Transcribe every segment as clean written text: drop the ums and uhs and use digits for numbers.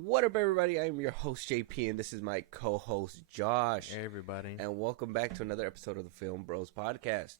What up, everybody? I am your host, JP, and this is my co-host, Josh. Hey, everybody. And welcome back to another episode of the FilmBros podcast.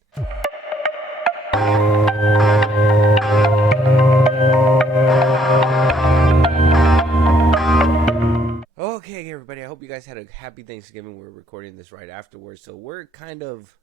Okay, everybody, I hope you guys had a happy Thanksgiving. We're recording this right afterwards, so we're kind of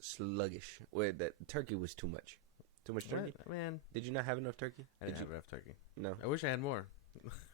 sluggish. The turkey was too much. Too much turkey? What? Man, Did you not have enough turkey? I didn't have enough turkey. No. I wish I had more.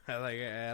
I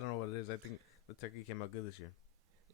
don't know what it is. I think the turkey came out good this year.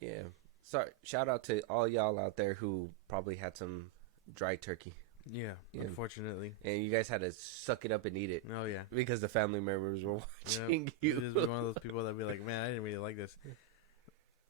Yeah. Sorry. Shout out to all y'all out there who probably had some dry turkey. Yeah, unfortunately. And you guys had to suck it up and eat it. Oh, yeah. Because the family members were watching you. Just be one of those people that be like, man, I didn't really like this.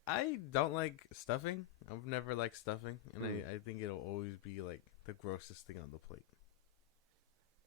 I don't like stuffing. I've never liked stuffing. And I think it'll always be like the grossest thing on the plate.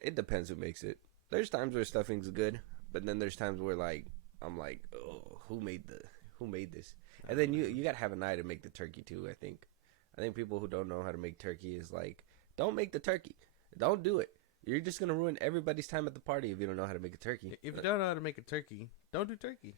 It depends who makes it. There's times where stuffing's good, but then there's times where I'm like, oh, who made this? And then you gotta have an eye to make the turkey too. I think people who don't know how to make turkey is like, don't make the turkey. Don't do it. You're just gonna ruin everybody's time at the party if you don't know how to make a turkey. If you don't know how to make a turkey, don't do turkey.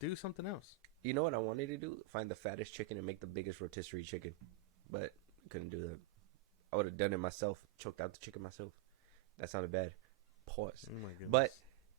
Do something else. You know what I wanted to do? Find the fattest chicken and make the biggest rotisserie chicken, but couldn't do that. I would have done it myself. Choked out the chicken myself. That sounded bad. Pause. Oh my goodness. But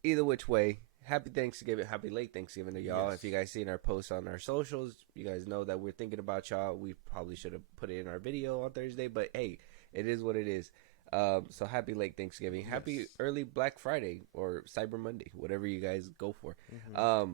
either which way, happy Thanksgiving, happy late Thanksgiving to y'all. Yes. If you guys seen our posts on our socials, you guys know that we're thinking about y'all. We probably should have put it in our video on Thursday, but hey, it is what it is. So happy late Thanksgiving. Yes. Happy early Black Friday or Cyber Monday, whatever you guys go for. Mm-hmm.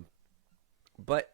But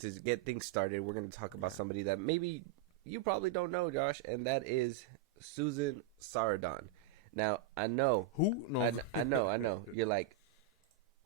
to get things started, we're going to talk about somebody that maybe you probably don't know, Josh, and that is Susan Sarandon. Now, I know. Who? No. I know. You're like,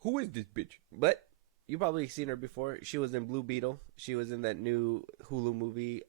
who is this bitch? But you probably seen her before. She was in Blue Beetle. She was in that new Hulu movie,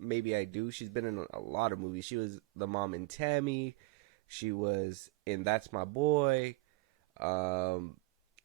Maybe I Do. She's been in a lot of movies. She was the mom in Tammy. She was in That's My Boy. The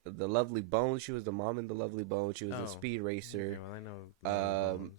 Lovely Bones. She was the mom in The Lovely Bones. She was in Speed Racer. Okay, well, I know.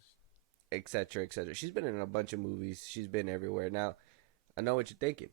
Etc. Etc. She's been in a bunch of movies. She's been everywhere. Now, I know what you're thinking.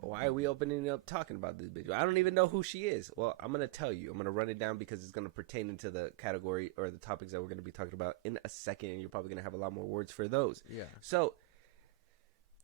Why are we opening up talking about this bitch? I don't even know who she is. Well, I'm going to tell you. I'm going to run it down because it's going to pertain into the category or the topics that we're going to be talking about in a second. And you're probably going to have a lot more words for those. Yeah. So,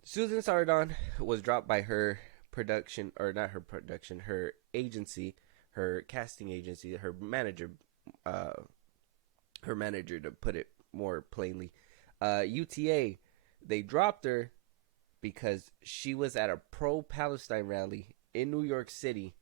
Susan Sarandon was dropped by her production, or not her production, her agency, her casting agency, her manager to put it more plainly. UTA, they dropped her because she was at a pro-Palestine rally in New York City,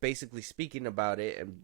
basically speaking about it and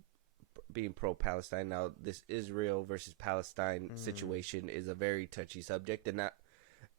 being pro-Palestine. Now, this Israel versus Palestine situation is a very touchy subject, and not,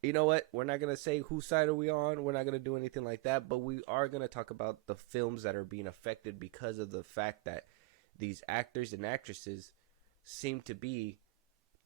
you know what? We're not going to say whose side are we on. We're not going to do anything like that, but we are going to talk about the films that are being affected because of the fact that these actors and actresses seem to be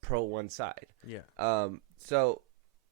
pro one side. Yeah. So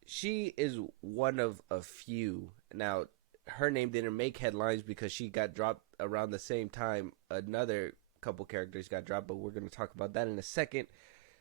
she is one of a few. Now, her name didn't make headlines because she got dropped around the same time another couple characters got dropped, but we're going to talk about that in a second.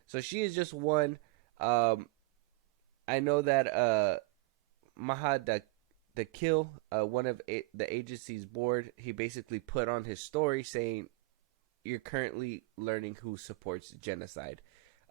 So she is just one. I know that Mahad Dakil, one of the agency's board, he basically put on his story saying, you're currently learning who supports genocide.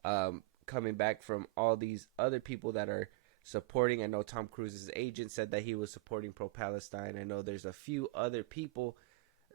Coming back from all these other people that are supporting. I know Tom Cruise's agent said that he was supporting pro-Palestine. I know there's a few other people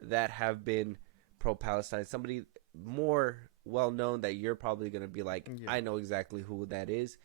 that have been pro-Palestine. Somebody more well-known that you're probably going to be like, I know exactly who that is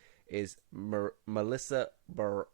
Melissa Berrera.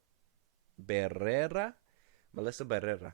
Melissa Berrera.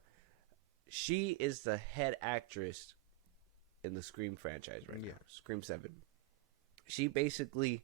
She is the head actress in the Scream franchise right now. Scream 7. She basically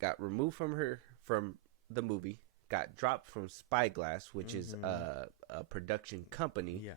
got removed from the movie, got dropped from Spyglass, which is a production company. Yeah.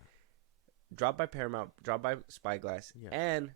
Dropped by Paramount, dropped by Spyglass, and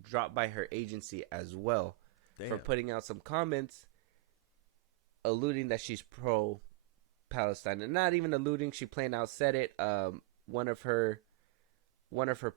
dropped by her agency as well. Damn. For putting out some comments alluding that she's pro-Palestine. And not even alluding, she plain out said it. One of her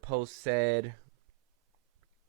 posts said,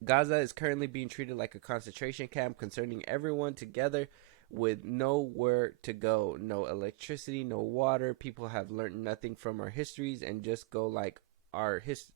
Gaza is currently being treated like a concentration camp, concerning everyone together with nowhere to go, no electricity, no water. People have learned nothing from our histories and just go like our history.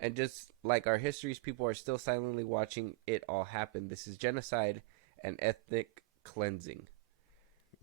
And just like our histories, people are still silently watching it all happen. This is genocide and ethnic cleansing.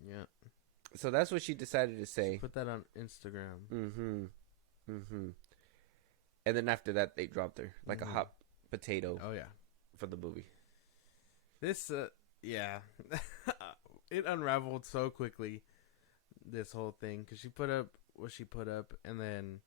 Yeah. So that's what she decided to say. She put that on Instagram. Mm-hmm. Mm-hmm. And then after that, they dropped her like a hot potato. Oh, yeah. For the movie. This, yeah. It unraveled so quickly, this whole thing. Because she put up what she put up, and then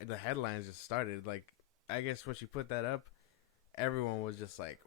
the headlines just started. Like, I guess when she put that up, everyone was just like,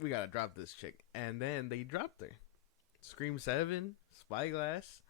we gotta drop this chick. And then they dropped her. Scream 7, Spyglass,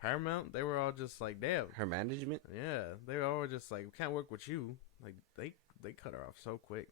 Paramount, they were all just like, damn. Her management? Yeah, they were all just like, we can't work with you. Like, they cut her off so quick.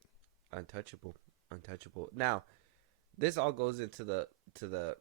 Untouchable. Now, this all goes into the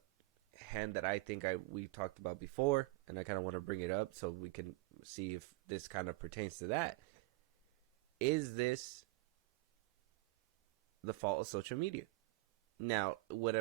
hand that I think we talked about before, and I kind of want to bring it up so we can see if this kind of pertains to that. Is this the fault of social media? Now, would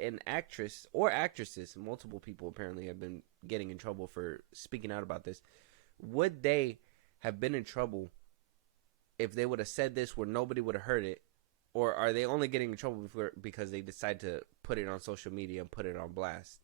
an actress or actresses, multiple people apparently have been getting in trouble for speaking out about this, would they have been in trouble if they would have said this where nobody would have heard it? Or are they only getting in trouble because they decide to put it on social media and put it on blast?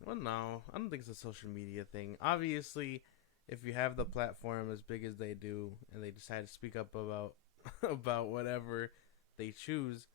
Well, no, I don't think it's a social media thing. Obviously, if you have the platform as big as they do, and they decide to speak up about whatever they choose,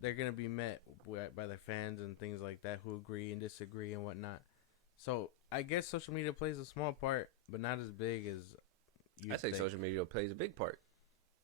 they're gonna be met by their fans and things like that who agree and disagree and whatnot. So I guess social media plays a small part, but not as big as you. I think social media plays a big part.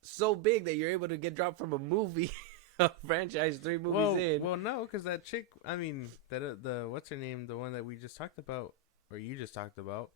So big that you're able to get dropped from a movie, a franchise 3 movies in. Well, no, because that chick, I mean, the what's her name, the one that we just talked about, or you just talked about,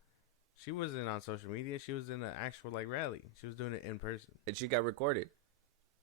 she wasn't on social media. She was in an actual rally. She was doing it in person, and she got recorded.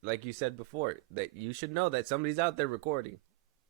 Like you said before, that you should know that somebody's out there recording.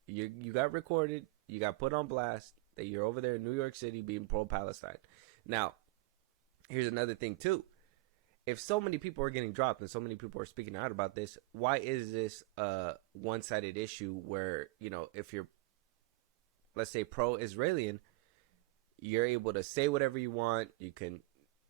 You got recorded. You got put on blast. That you're over there in New York City being pro-Palestine. Now, here's another thing too. If so many people are getting dropped and so many people are speaking out about this, why is this a one-sided issue where, if you're, let's say, pro-Israeli, you're able to say whatever you want. You can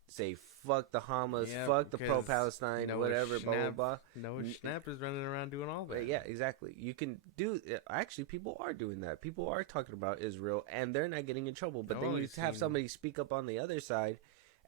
say, fuck the Hamas, fuck the pro-Palestine, whatever, blah, blah, blah. Noah Schnapp is running around doing all that. Yeah, exactly. You can do, actually, people are doing that. People are talking about Israel, and they're not getting in trouble. But then you have somebody speak up on the other side,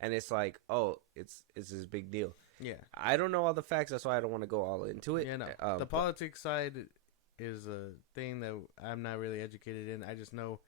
and it's like, oh, it's this big deal. Yeah. I don't know all the facts. That's why I don't want to go all into it. Yeah, no. The politics side is a thing that I'm not really educated in. I just know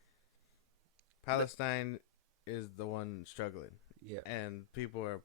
Palestine is the one struggling. Yeah. And people are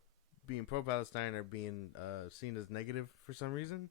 being pro-Palestine are being seen as negative for some reason.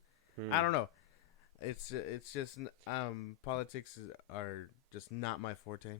I don't know. It's just politics are just not my forte.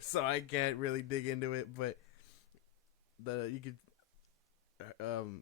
So I can't really dig into it, but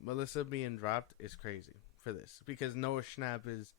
Melissa being dropped is crazy for this because Noah Schnapp is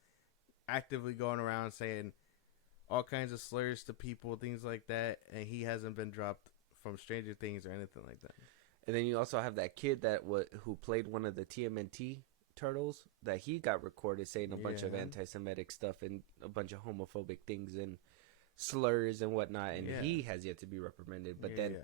actively going around saying all kinds of slurs to people, things like that, and he hasn't been dropped from Stranger Things or anything like that. And then you also have that kid who played one of the TMNT turtles that he got recorded saying a bunch of anti-Semitic stuff and a bunch of homophobic things and slurs and whatnot, and he has yet to be reprimanded. But then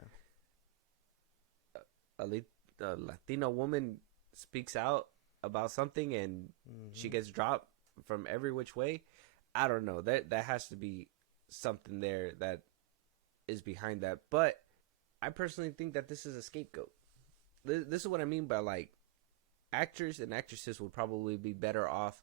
a Latino woman speaks out about something and she gets dropped from every which way. I don't know. That has to be something there that is behind that. But I personally think that this is a scapegoat. This is what I mean by actors and actresses would probably be better off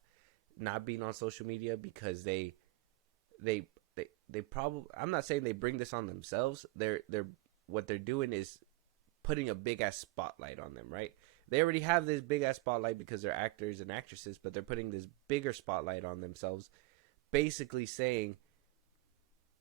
not being on social media because they probably, I'm not saying they bring this on themselves. They're what they're doing is putting a big ass spotlight on them, right? They already have this big ass spotlight because they're actors and actresses, but they're putting this bigger spotlight on themselves, basically saying,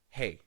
"Hey,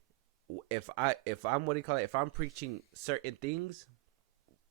if I'm preaching certain things,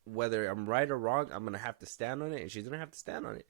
whether I'm right or wrong, I'm gonna have to stand on it, and she's gonna have to stand on it.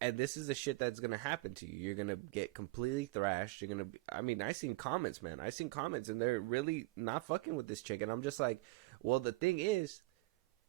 And this is the shit that's gonna happen to you. You're gonna get completely thrashed. You're gonna I seen comments, man. I seen comments, and they're really not fucking with this chick. And I'm just like, well, the thing is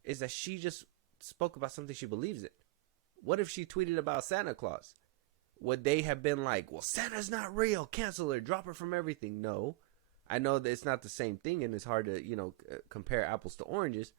that she just spoke about something she believes in. What if she tweeted about Santa Claus? Would they have been like, well, Santa's not real, cancel her, drop her from everything? No. I know that it's not the same thing, and it's hard to, compare apples to oranges.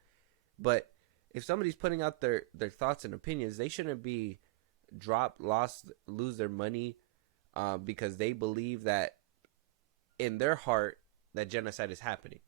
But if somebody's putting out their thoughts and opinions, they shouldn't be lose their money because they believe that in their heart that genocide is happening.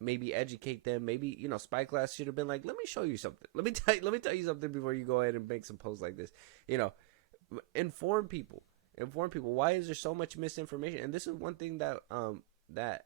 Maybe educate them. Maybe, you know, Spyglass should have been like, let me show you something. Let me tell you something before you go ahead and make some posts like this. You know, inform people. Inform people. Why is there so much misinformation? And this is one thing that that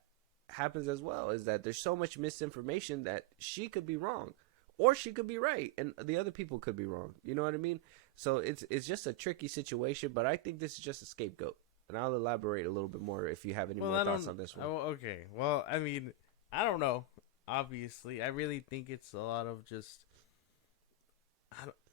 happens as well, is that there's so much misinformation that she could be wrong or she could be right and the other people could be wrong. You know what I mean? So it's just a tricky situation, but I think this is just a scapegoat. And I'll elaborate a little bit more if you have any more thoughts on this one. Okay. Well, I mean, I don't know. Obviously, I really think it's a lot of just.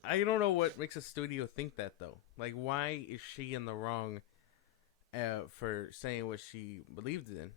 I don't know what makes a studio think that though. Like, why is she in the wrong for saying what she believed in,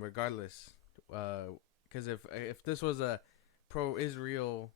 regardless? Because if this was a pro-Israel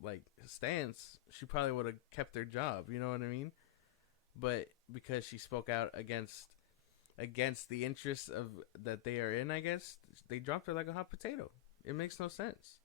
like stance, she probably would have kept her job. You know what I mean? But because she spoke out against the interests of that they are in, I guess they dropped her like a hot potato. It makes no sense.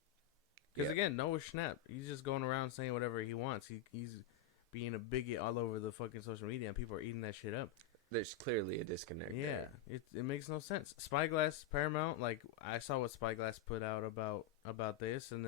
Because again, Noah Schnapp, he's just going around saying whatever he wants. He's being a bigot all over the fucking social media, and people are eating that shit up. There's clearly a disconnect. Yeah, there. It makes no sense. Spyglass, Paramount, like I saw what Spyglass put out about this, and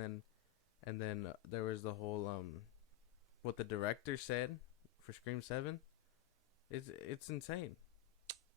then there was the whole what the director said for Scream 7. It's insane.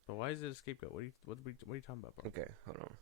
But why is it a scapegoat? What are you talking about, bro? Okay, hold on.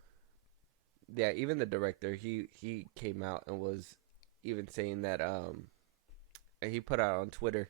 Yeah, even the director, he came out and was even saying that he put out on Twitter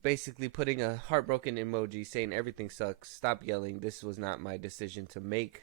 basically putting a heartbroken emoji saying everything sucks, stop yelling, this was not my decision to make,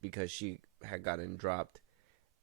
because she had gotten dropped.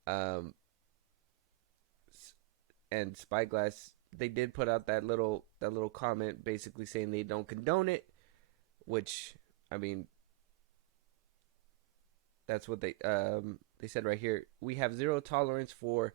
And Spyglass, they did put out that little comment basically saying they don't condone it, which, I mean, that's what they said right here. We have zero tolerance for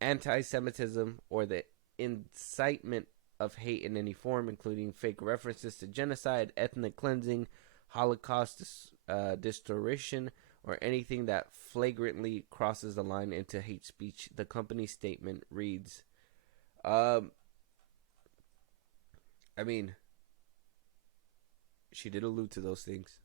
anti-Semitism or the incitement of hate in any form, including fake references to genocide, ethnic cleansing, Holocaust distortion, or anything that flagrantly crosses the line into hate speech. The company statement reads, I mean, she did allude to those things.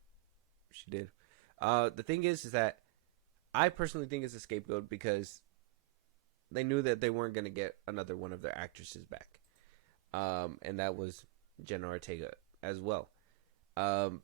She did. The thing is that I personally think it's a scapegoat because they knew that they weren't going to get another one of their actresses back. And that was Jenna Ortega as well. Now,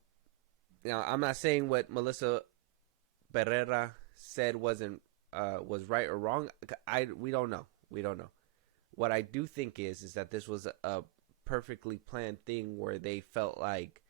I'm not saying what Melissa Berrera said was right or wrong. We don't know. We don't know. What I do think is that this was a perfectly planned thing where they felt like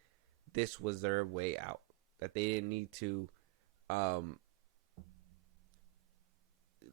this was their way out. That they didn't need to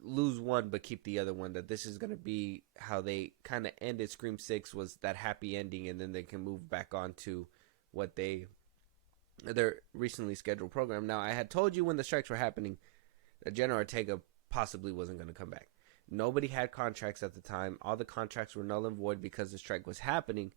lose one but keep the other one. That this is going to be how they kind of ended Scream 6, was that happy ending, and then they can move back on to what their recently scheduled program. Now, I had told you when the strikes were happening that Jenna Ortega possibly wasn't going to come back. Nobody had contracts at the time. All the contracts were null and void because the strike was happening.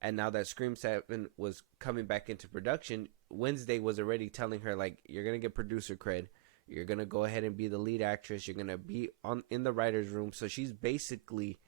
And now that Scream 7 was coming back into production, Wednesday was already telling her, like, you're going to get producer cred. You're going to go ahead and be the lead actress. You're going to be in the writer's room. So she's basically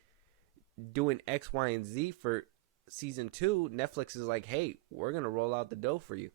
doing X, Y, and Z for season 2. Netflix is like, hey, we're going to roll out the dough for you.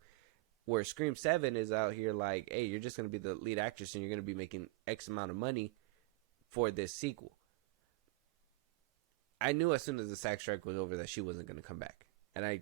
Where Scream 7 is out here like, hey, you're just going to be the lead actress and you're going to be making X amount of money for this sequel. I knew as soon as the SAG strike was over that she wasn't going to come back. And I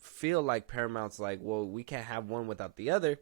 feel like Paramount's like, well, we can't have one without the other.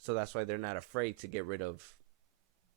So that's why they're not afraid to get rid of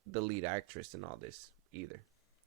the lead actress and all this either.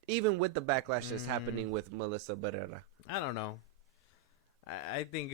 Even with the backlash that's happening with Melissa Berrera. I don't know. I think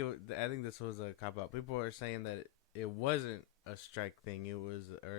this was a cop-out. People are saying that it wasn't a strike thing. It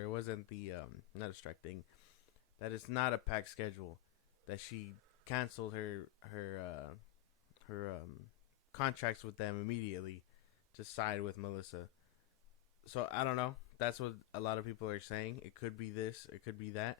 wasn't the, not a strike thing. That it's not a packed schedule. That she canceled her contracts with them immediately to side with Melissa. So I don't know. That's what a lot of people are saying. It could be this, it could be that,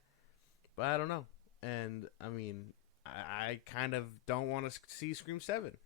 but I don't know. And I mean, I kind of don't want to see Scream 7.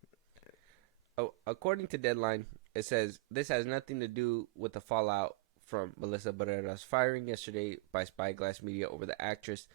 Oh, according to Deadline, it says this has nothing to do with the fallout from Melissa Barrera's firing yesterday by Spyglass Media over the actress.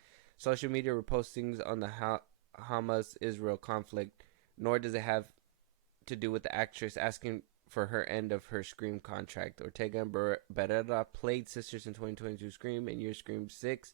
social media repostings on the Hamas-Israel conflict, nor does it have to do with the actress asking for her end of her Scream contract. Ortega and Berrera played sisters in 2022 Scream and Year Scream 6,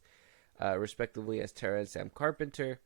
respectively, as Tara and Sam Carpenter.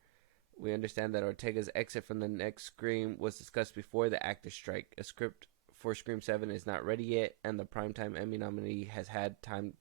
We understand that Ortega's exit from the next Scream was discussed before the actors' strike. A script for Scream 7 is not ready yet, and the Primetime Emmy nominee has had time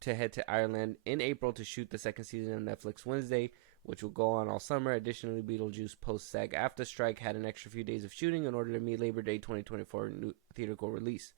to head to Ireland in April to shoot the second season on Netflix Wednesday, which will go on all summer. Additionally, Beetlejuice post-SAG-AFTRA strike had an extra few days of shooting in order to meet Labor Day 2024 new theatrical release.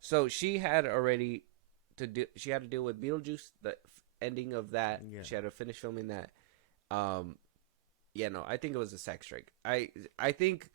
So she had already she had to deal with Beetlejuice, the ending of that. Yeah. She had to finish filming that. I think it was a SAG strike. I think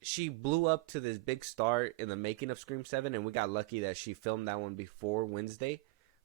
she blew up to this big star in the making of Scream 7, and we got lucky that she filmed that one before Wednesday.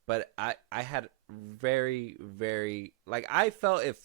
But I had very, very... Like, I felt if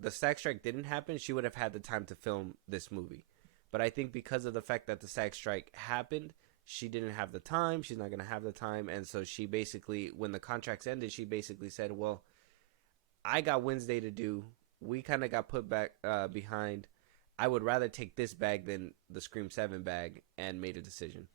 the SAG strike didn't happen, she would have had the time to film this movie. But I think because of the fact that the SAG strike happened, she didn't have the time. She's not going to have the time. And so she basically, when the contracts ended, she basically said, well, I got Wednesday to do. We kind of got put back behind. I would rather take this bag than the Scream 7 bag, and made a decision.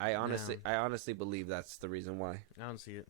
I honestly believe that's the reason why. I don't see it.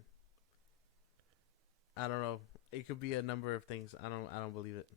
I don't know. It could be a number of things. I don't believe it.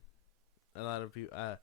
A lot of people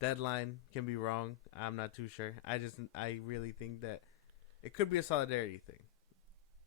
deadline can be wrong. I'm not too sure. I really think that it could be a solidarity thing.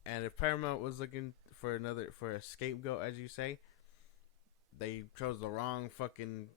And if Paramount was looking for a scapegoat, as you say, they chose the wrong fucking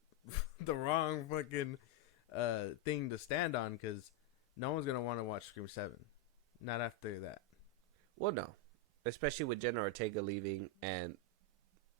thing to stand on, because no one's gonna want to watch Scream 7. Not after that. Well, no, especially with Jenna Ortega leaving and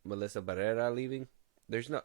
Melissa Berrera leaving. There's no.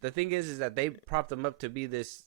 The thing is that they propped them up to be this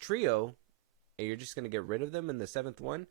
trio, and you're just gonna get rid of them in the 7th one.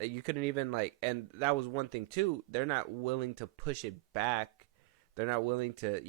You couldn't even and that was one thing too. They're not willing to push it back. They're not willing to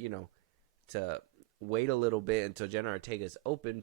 to wait a little bit until Jenna Ortega's open,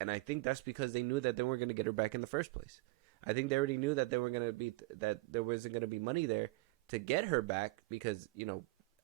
and I think that's because they knew that they weren't going to get her back in the first place. I think they already knew that that there wasn't going to be money there to get her back, because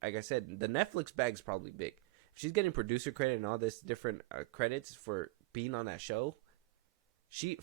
like I said, the Netflix bag's probably big. If she's getting producer credit and all this different credits for being on that show,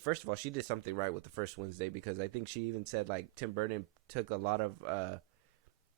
first of all, she did something right with the first Wednesday, because I think she even said Tim Burton took a lot of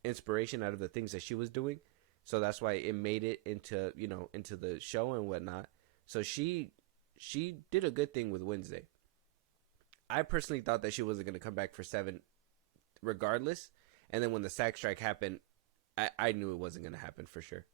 inspiration out of the things that she was doing. So that's why it made it into the show and whatnot. So she did a good thing with Wednesday. I personally thought that she wasn't going to come back for 7 regardless. And then when the SAG strike happened, I knew it wasn't going to happen for sure.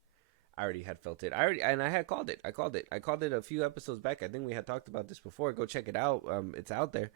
I already had felt it. I had called it. I called it a few episodes back. I think we had talked about this before. Go check it out. It's out there.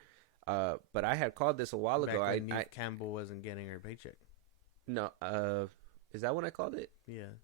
But I had called this a while ago. When Neve Campbell wasn't getting her paycheck. No, is that when I called it? Yeah,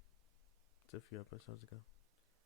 it's a few episodes ago.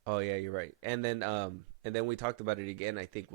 Oh yeah, you're right. And then we talked about it again. I think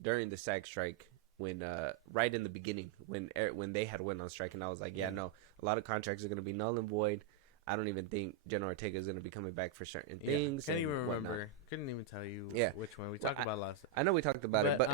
during the SAG strike, when right in the beginning, when they had went on strike, and I was like, no, a lot of contracts are going to be null and void. I don't even think Jenna Ortega is going to be coming back for certain things. Can't even remember. Couldn't even tell you which one we talked about last. I know we talked about it, but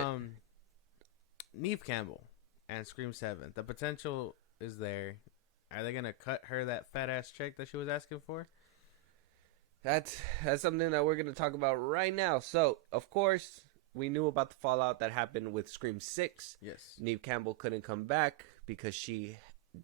Neve Campbell and Scream 7, the potential is there. Are they gonna cut her that fat ass check that she was asking for? That's something that we're gonna talk about right now. So, of course, we knew about the fallout that happened with Scream 6. Yes. Neve Campbell couldn't come back because she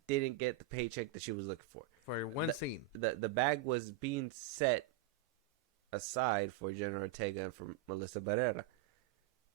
didn't get the paycheck that she was looking for. For one scene. The bag was being set aside for Jenna Ortega and for Melissa Berrera.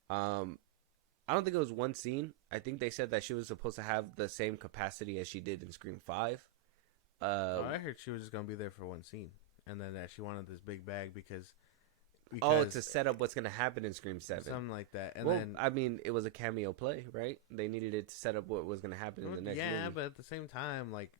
I don't think it was one scene. I think they said that she was supposed to have the same capacity as she did in Scream 5. I heard she was just going to be there for one scene. And then that she wanted this big bag because to set up what's going to happen in Scream 7. Something like that. And then, I mean, it was a cameo play, right? They needed it to set up what was going to happen in the next movie. Yeah, but at the same time, like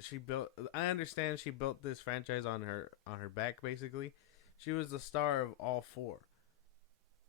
she built... I understand she built this franchise on her back, basically. She was the star of all 4.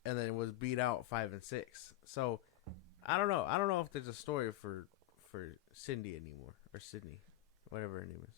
And then was beat out 5 and 6. So, I don't know. I don't know if there's a story for Cindy anymore. Or Sydney. Whatever her name is.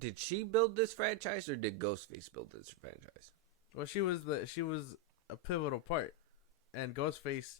Did she build this franchise or did Ghostface build this franchise? Well, she was a pivotal part. And Ghostface,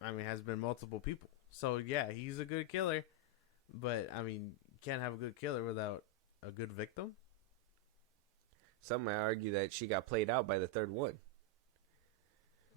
I mean, has been multiple people. So, yeah, he's a good killer. But, I mean, can't have a good killer without a good victim. Some might argue that she got played out by the third one.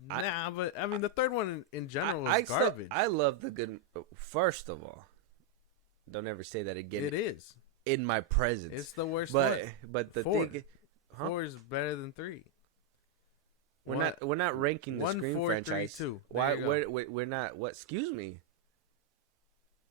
But I mean, the third one in general was garbage. I love the good. First of all, don't ever say that again. It is in my presence. It's the worst. But the thing, 4 is better than 3. We're not ranking the 1, Scream 4, franchise. 3, 2. Why we're not? What? Excuse me.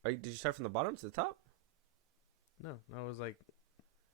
Did you start from the bottom to the top? No, that was like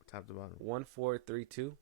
top to bottom. 1, 4, 3, 2.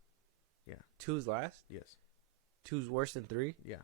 Yeah. 2's last. Yes. 2's worse than 3. Yeah.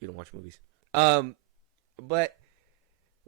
You don't watch movies. But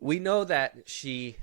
we know that she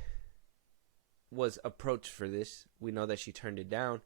was approached for this. We know that she turned it down.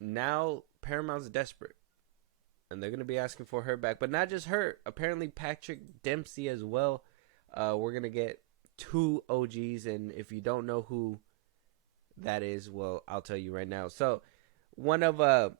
Now Paramount's desperate, and they're gonna be asking for her back. But not just her. Apparently Patrick Dempsey as well. We're gonna get 2 OGs, and if you don't know who that is, well, I'll tell you right now. So one of the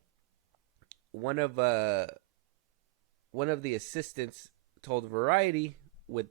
assistants told Variety, with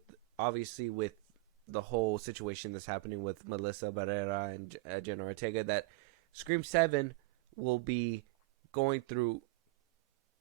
the whole situation that's happening with Melissa Berrera and Jenna Ortega, that Scream 7 will be going through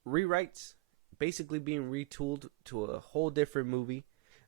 rewrites, basically being retooled to a whole different movie.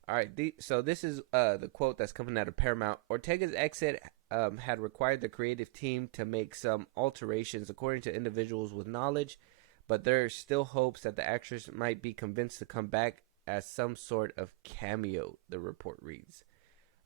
All right, so this is the quote that's coming out of Paramount. Ortega's exit had required the creative team to make some alterations according to individuals with knowledge, but there are still hopes that the actress might be convinced to come back as some sort of cameo, the report reads.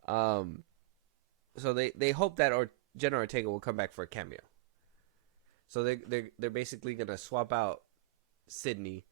So they hope that Jenna Ortega will come back for a cameo. So they're basically gonna swap out Sydney,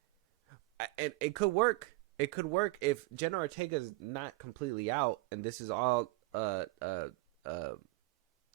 and it could work. It could work if Jenna Ortega's not completely out, and this is all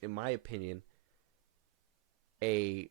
in my opinion, a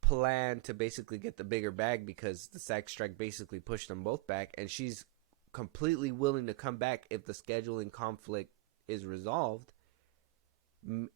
plan to basically get the bigger bag, because the SAG strike basically pushed them both back, and she's completely willing to come back if the scheduling conflict is resolved.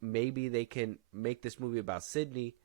Maybe they can make this movie about Sydney,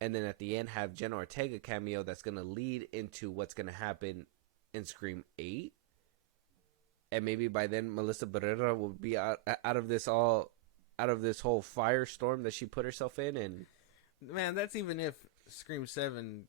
and then at the end have Jenna Ortega cameo that's going to lead into what's going to happen in Scream 8. And maybe by then Melissa Berrera will be out of this whole firestorm that she put herself in. And man, that's even if Scream 7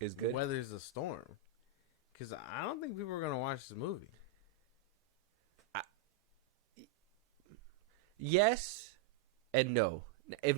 is good, weathers the storm, because I don't think people are going to watch this movie. Yes and no. If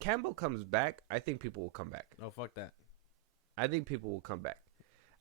Campbell comes back, I think people will come back. Oh, fuck that. I think people will come back.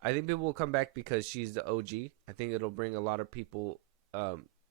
I think people will come back because she's the OG. I think it'll bring a lot of people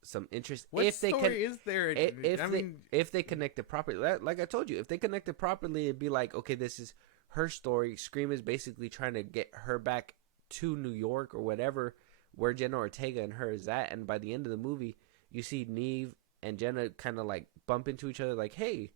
some interest. What story is there? If they connect it properly. Like I told you, if they connect it properly, it'd be like, okay, this is her story. Scream is basically trying to get her back to New York or whatever, where Jenna Ortega and her is at. And by the end of the movie, you see Neve and Jenna kind of like bump into each other like, hey,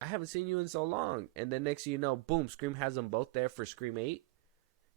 I haven't seen you in so long. And then next thing you know, boom, Scream has them both there for Scream 8.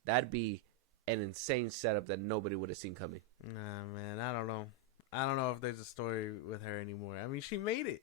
That'd be an insane setup that nobody would have seen coming. Nah, man, I don't know. I don't know if there's a story with her anymore. I mean, she made it,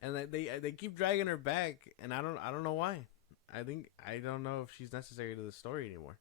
and they keep dragging her back, and I don't know why. I don't know if she's necessary to the story anymore.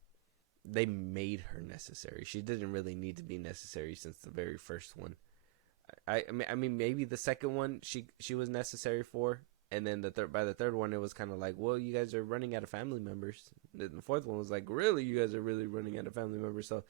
They made her necessary. She didn't really need to be necessary since the very first one. I mean, maybe the second one she was necessary for, and then by the third one it was kind of like, well, you guys are running out of family members. The fourth one was like, really, you guys are really running out of family members. So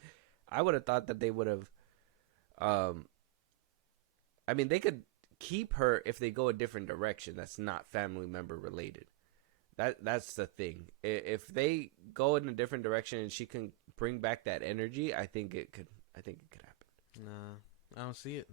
I would have thought that they would have. I mean, they could keep her if they go a different direction that's not family member related. That's the thing. If they go in a different direction and she can bring back that energy, I think it could happen. Nah, I don't see it.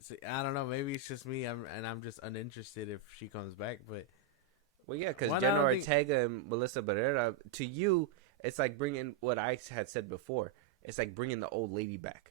See, I don't know. Maybe it's just me. I'm just uninterested if she comes back. But well, yeah, because Jenna Ortega and Melissa Berrera, to you, it's like bringing what I had said before. It's like bringing the old lady back.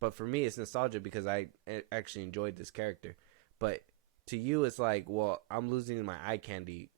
But for me, it's nostalgia because I actually enjoyed this character. But to you, it's like, well, I'm losing my eye candy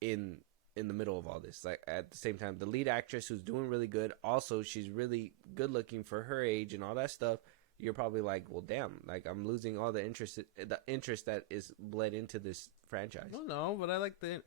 in the middle of all this. Like at the same time, the lead actress who's doing really good, also she's really good looking for her age and all that stuff. You're probably like, well, damn, like I'm losing all the interest that is bled into this franchise. Well, no, but I like the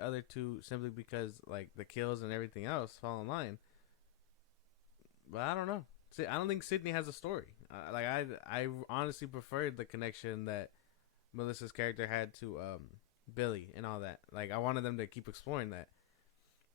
other two simply because like the kills and everything else fall in line. But I don't know. See, I don't think Sydney has a story. I honestly preferred the connection that Melissa's character had to Billy and all that. Like, I wanted them to keep exploring that.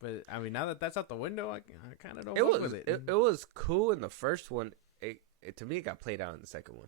But I mean, now that that's out the window, I kind of don't fuck with it. It was cool in the first one. To me, it got played out in the second one.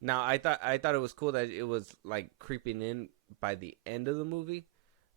Now, I thought it was cool that it was like creeping in by the end of the movie,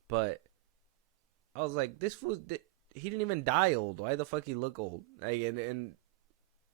but I was like, this fool, he didn't even die old. Why the fuck he look old? Like, and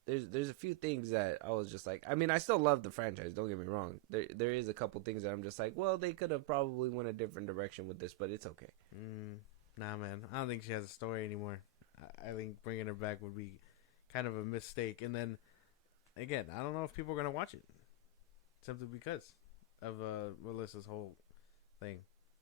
there's a few things that I was just like, I mean, I still love the franchise. Don't get me wrong. There is a couple things that I'm just like, well, they could have probably went a different direction with this, but it's okay. Nah, man, I don't think she has a story anymore. I think bringing her back would be kind of a mistake. And then again, I don't know if people are gonna watch it simply because of Melissa's whole thing.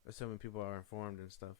Assuming people are informed and stuff.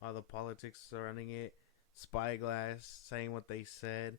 All the politics surrounding it, Spyglass saying what they said,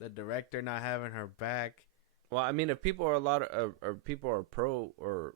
the director not having her back. Well, I mean, if people are people are pro or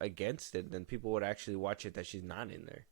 against it, then people would actually watch it that she's not in there.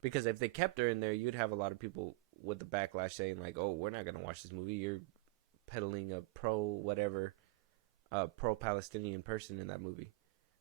Because if they kept her in there, you'd have a lot of people with the backlash saying like, "Oh, we're not gonna watch this movie. You're peddling a pro-Palestinian person in that movie."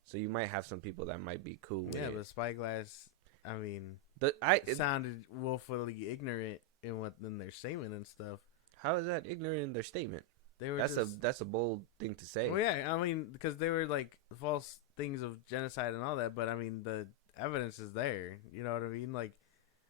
So you might have some people that might be cool with it. But Spyglass, I mean, it sounded woefully ignorant in their statement and stuff. How is that ignorant in their statement? That's a bold thing to say. Well, yeah, I mean, because they were like false things of genocide and all that, but I mean, the evidence is there. You know what I mean? Like,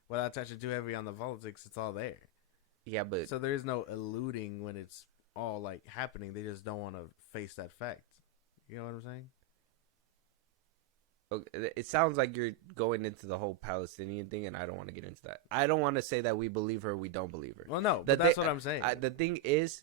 without touching too heavy on the politics, it's all there. Yeah, but so there is no eluding when it's all like happening. They just don't want to face that fact. You know what I'm saying? It sounds like you're going into the whole Palestinian thing, and I don't want to get into that. I don't want to say that we believe her or we don't believe her. Well, no, but that's what I'm saying. The thing is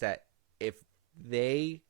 that if they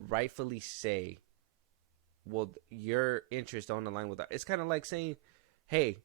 rightfully say, well, your interest on the line with that, it's kind of like saying, hey,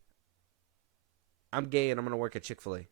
I'm gay and I'm going to work at Chick-fil-A.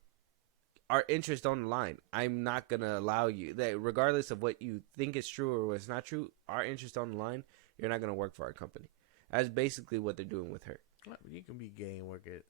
Our interest on the line. I'm not going to allow you, that regardless of what you think is true or what's not true, our interest on the line, you're not going to work for our company. That's basically what they're doing with her. You can be gay and work at...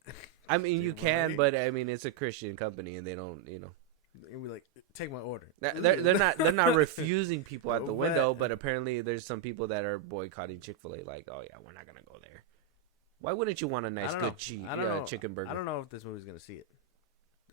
I mean, you can, but I mean, it's a Christian company and they don't, And we like, take my order. They're not refusing people at the window, but apparently there's some people that are boycotting Chick-fil-A like, oh yeah, we're not going to go there. Why wouldn't you want a nice, good chicken burger? I don't know if this movie's going to see it.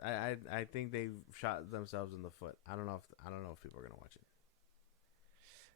I think they shot themselves in the foot. I don't know if people are gonna watch it.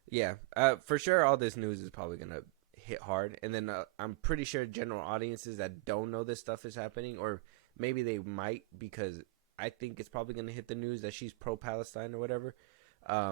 Yeah, for sure. All this news is probably gonna hit hard, and then I'm pretty sure general audiences that don't know this stuff is happening, or maybe they might, because I think it's probably gonna hit the news that she's pro-Palestine or whatever,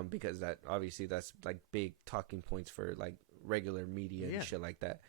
because that obviously that's like big talking points for like regular media and shit like that.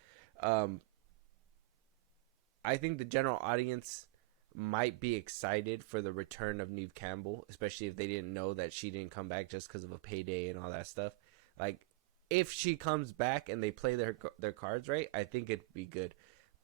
I think the general audience might be excited for the return of Neve Campbell, especially if they didn't know that she didn't come back just because of a payday and all that stuff. Like, if she comes back and they play their cards right, I think it'd be good.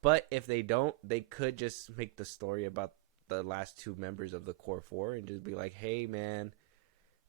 But if they don't, they could just make the story about the last two members of the core four and just be like, hey, man,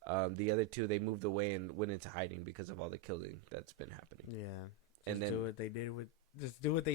the other two, they moved away and went into hiding because of all the killing that's been happening. Yeah. And then do what they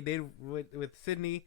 did with Sydney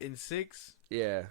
in 6. Yeah.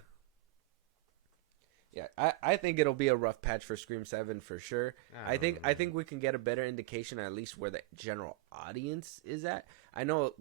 I think it'll be a rough patch for Scream 7 for sure. I think we can get a better indication at least where the general audience is at. I know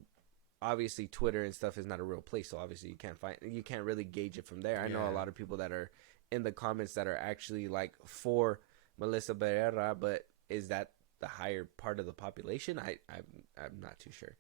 obviously Twitter and stuff is not a real place, so obviously you can't really gauge it from there. I know a lot of people that are in the comments that are actually like for Melissa Berrera, but is that the higher part of the population? I'm not too sure.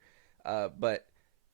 But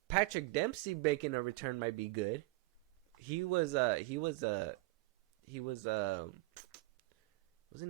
Patrick Dempsey making a return might be good. He was wasn't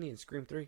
he in Scream 3? I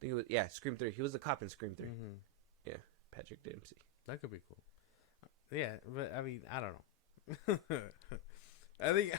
think it was Scream 3. He was the cop in Scream 3. Mm-hmm. Yeah, Patrick Dempsey. That could be cool. Yeah, but I mean, I don't know. I think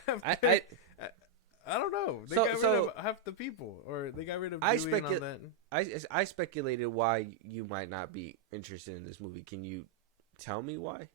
I don't know. They got rid of half the people, or they got rid of Dewey and all that. I speculated why you might not be interested in this movie. Can you tell me why?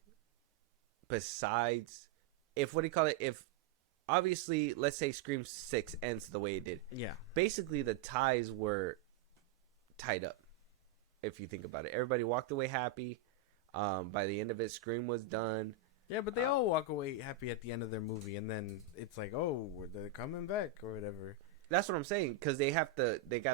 Besides, if obviously, let's say Scream 6 ends the way it did. Yeah. Basically, the ties were tied up, if you think about it. Everybody walked away happy. By the end of it, Scream was done. Yeah, but they all walk away happy at the end of their movie, and then it's like, oh, they're coming back or whatever. That's what I'm saying, because they got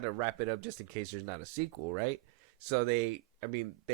to wrap it up just in case there's not a sequel, right? So they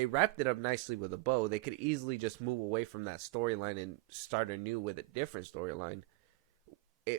wrapped it up nicely with a bow. They could easily just move away from that storyline and start anew with a different storyline.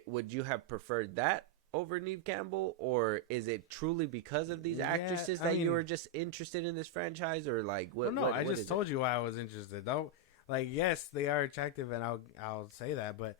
Would you have preferred that over Neve Campbell, or is it truly because of these actresses that you were just interested in this franchise, or like what? Well, no, I just told it? you why I was interested. Don't like, yes, they are attractive, and I'll say that, but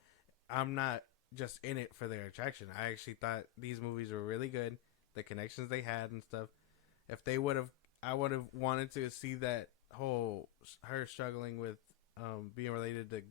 I'm not just in it for their attraction. I actually thought these movies were really good, the connections they had and stuff. If they would have, I would have wanted to see that whole her struggling with being related to.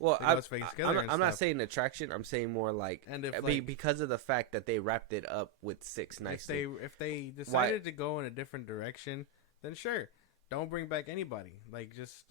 Well, I'm not saying attraction. I'm saying more like, and if, because of the fact that they wrapped it up with 6 nicely. If they decided to go in a different direction, then sure, don't bring back anybody. Like, just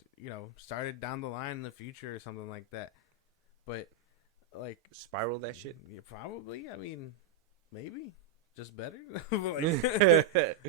start it down the line in the future or something like that. But like, spiral that shit. Yeah, probably. I mean, maybe just better.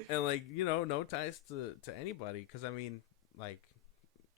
And like, no ties to anybody, because I mean, like,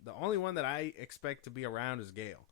the only one that I expect to be around is Gale,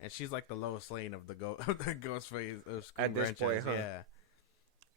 and she's like the Lois Lane of the Ghostface of Scream at this franchise. point, huh? Yeah,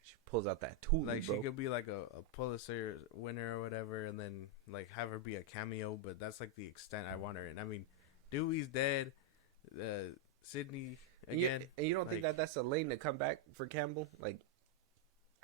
she pulls out that tool. like bro. she could be like a Pulitzer winner or whatever, and then like have her be a cameo. But that's like the extent I want her in. I mean, Dewey's dead. Sydney again. And you don't think that's a lane to come back for Campbell? Like,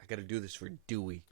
I got to do this for Dewey.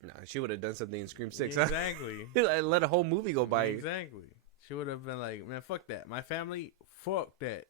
No, she would have done something in Scream 6. Exactly. Huh? Let a whole movie go by. Exactly. She would have been like, man, fuck that. My family, fuck that.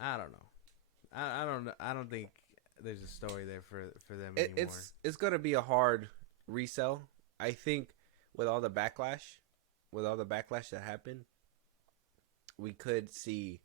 I don't know. I don't think there's a story there for them anymore. It's going to be a hard resell. I think with all the backlash that happened, we could see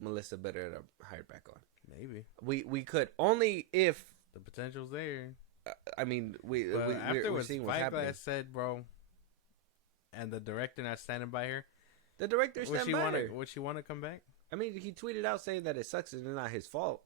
Melissa Berrera hired back on. Maybe. We could, only if the potential's there. I mean, after we're seeing what's happening. said, bro, and the director not standing by her. The director standing by her. Would she want to come back? I mean, he tweeted out saying that it sucks and it's not his fault.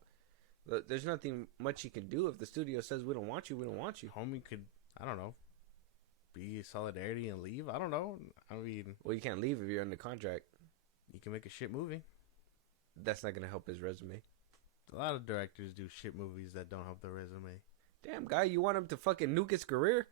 There's nothing much he can do if the studio says we don't want you. We don't want you. Homie could, I don't know, be solidarity and leave. I don't know. I mean, well, you can't leave if you're under contract. You can make a shit movie. That's not gonna help his resume. A lot of directors do shit movies that don't help their resume. Damn, guy, you want him to fucking nuke his career?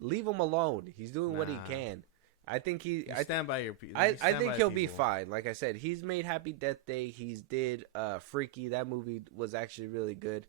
Leave him alone. He's doing what he can. I think I stand by your people. I think he'll be fine. Like I said, he's made Happy Death Day. He's did Freaky. That movie was actually really good.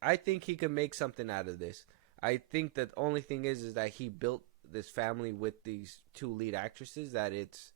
I think he could make something out of this. I think that the only thing is that he built this family with these 2 lead actresses, that it's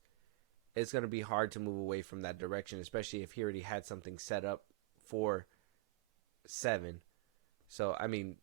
going to be hard to move away from that direction, especially if he already had something set up for 7. So, I mean,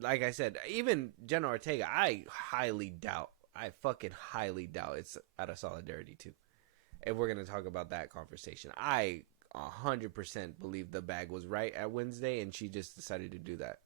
like I said, even Jenna Ortega, I fucking highly doubt it's out of solidarity too. If we're going to talk about that conversation, I 100% believe the bag was right at Wednesday and she just decided to do that.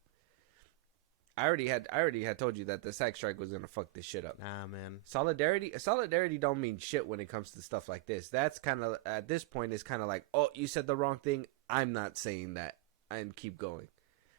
I already had told you that the SAG strike was going to fuck this shit up. Nah, man. Solidarity don't mean shit when it comes to stuff like this. That's kind of, at this point, it's kind of like, oh, you said the wrong thing. I'm not saying that, and keep going.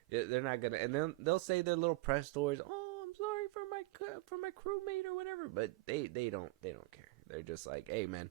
They're not gonna, and then they'll say their little press stories. Oh, I'm sorry for my crewmate or whatever, but they don't care. They're just like, hey man,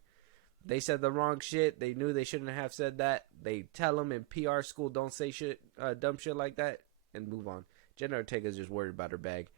they said the wrong shit. They knew they shouldn't have said that. They tell them in PR school, don't say shit, dumb shit like that, and move on. Jenna Ortega's just worried about her bag,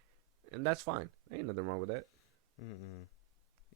and that's fine. Ain't nothing wrong with that.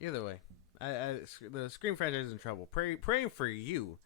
Either way, the Scream franchise is in trouble. Praying for you,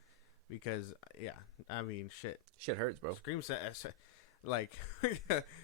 because I mean, shit hurts, bro. Like,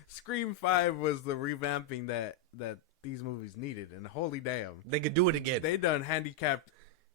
Scream 5 was the revamping that these movies needed, and holy damn, they could do it again. They done handicapped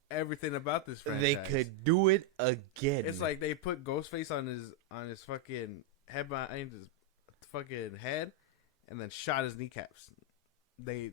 everything about this franchise. They could do it again. It's like they put Ghostface on his fucking head, behind his fucking head, and then shot his kneecaps. They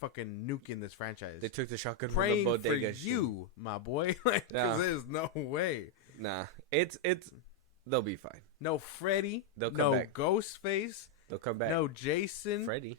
fucking nuking this franchise. They took the shotgun Praying from the bodega. For you, my boy. Like, cause there's no way. Nah, it's they'll be fine. No Freddy. They'll come back. Ghostface. They'll come back. No Jason. Freddy.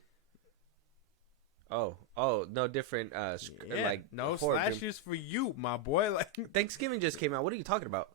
Oh, no different. Like no slashers for you, my boy. Like, Thanksgiving just came out. What are you talking about?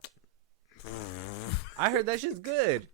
I heard that shit's good.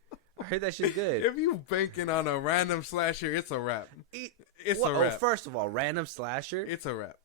If you banking on a random slasher, it's a wrap. It's a wrap. First of all, random slasher. It's a wrap.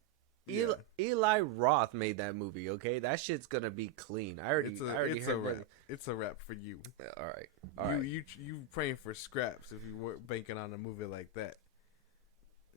Eli Roth made that movie. Okay, that shit's gonna be clean. I already heard that. It's a wrap for you. All right. You praying for scraps if you weren't banking on a movie like that.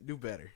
Do better.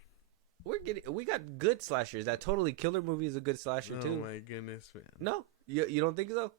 We got good slashers. That Totally Killer movie is a good slasher too. Oh my goodness, man. No, you don't think so?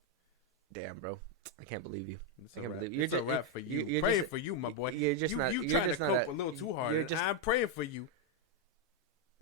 Damn, bro. I can't believe you. It's a wrap for you. You're praying for you, my boy. You're just not. You trying to cope a little too hard. I'm praying for you.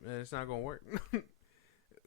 Man, it's not gonna work.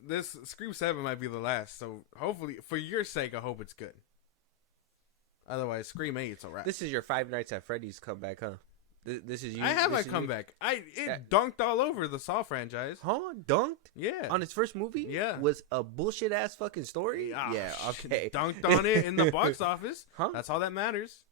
This Scream 7 might be the last, so hopefully, for your sake, I hope it's good. Otherwise, Scream 8, it's a wrap. This is your Five Nights at Freddy's comeback, huh? This is you. I have my comeback. It dunked all over the Saw franchise. Huh? Dunked? Yeah. On its first movie? Yeah. Was a bullshit ass fucking story? Yeah, okay. Dunked on it in the box office. Huh? That's all that matters.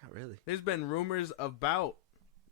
Not really. There's been rumors about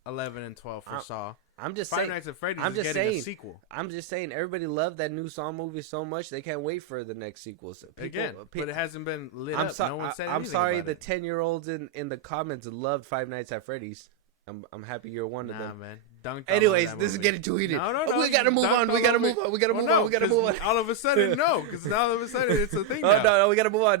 11 and 12 for Saw. I'm just Five saying. Nights at Freddy's is getting a sequel. I'm just saying. Everybody loved that new Saw movie so much they can't wait for the next sequel. So but it hasn't been lit up. No one said anything I'm sorry. about The it. 10-year-olds in the comments loved Five Nights at Freddy's. I'm happy you're one of them. Man. Dunked Anyways, this is getting too heated. No. We gotta move on. We gotta move on. All of a sudden, no. Because now all of a sudden, it's a thing now. No, we gotta move on.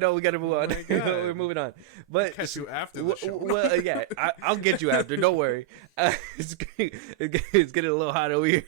my God. We're moving on. But I'll catch you after the show. Well, yeah, I'll get you after. Don't worry. It's getting a little hot over here.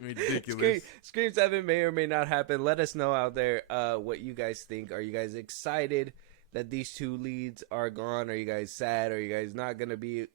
Ridiculous. Scream 7 may or may not happen. Let us know out there what you guys think. Are you guys excited that these two leads are gone? Are you guys sad? Are you guys not going to be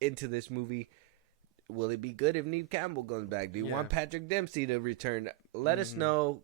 into this movie? Will it be good if Neve Campbell comes back? Do you want Patrick Dempsey to return? Let us know.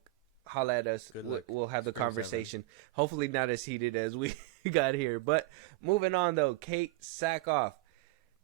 Holla at us. We'll have the conversation. 7. Hopefully not as heated as we got here. But moving on, though, Kate Sackhoff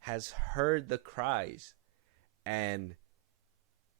has heard the cries and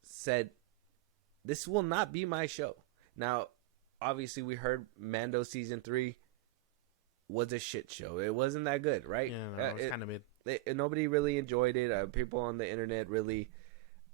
said, this will not be my show. Now, obviously, we heard Mando Season 3 was a shit show. It wasn't that good, right? Yeah, no, it was kind of mid. Nobody really enjoyed it. People on the internet really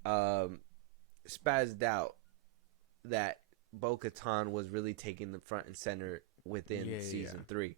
spazzed out that Bo-Katan was really taking the front and center within Season 3.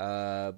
A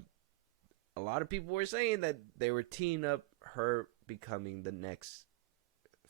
lot of people were saying that they were teeing up her becoming the next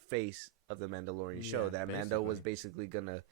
face of the Mandalorian show. That basically. Mando was basically going to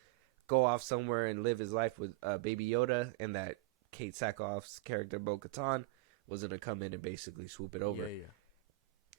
go off somewhere and live his life with Baby Yoda, and that Kate Sackhoff's character Bo-Katan was going to come in and basically swoop it over.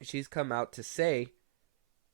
She's come out to say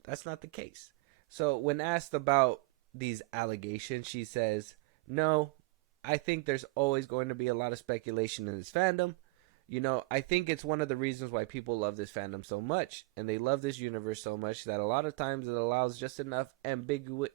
that's not the case. So when asked about these allegations, she says, no, I think there's always going to be a lot of speculation in this fandom. You know, I think it's one of the reasons why people love this fandom so much, and they love this universe so much that a lot of times it allows just enough ambiguity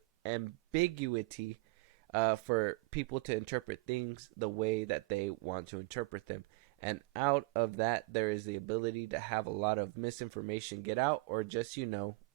for people to interpret things the way that they want to interpret them. And out of that, there is the ability to have a lot of misinformation get out, or just,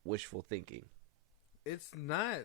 wishful thinking. It's not,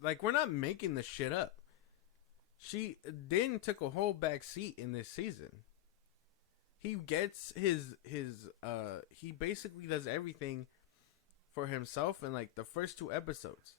like, we're not making this shit up. Din took a whole back seat in this season. He gets he basically does everything for himself in, like, the first 2 episodes.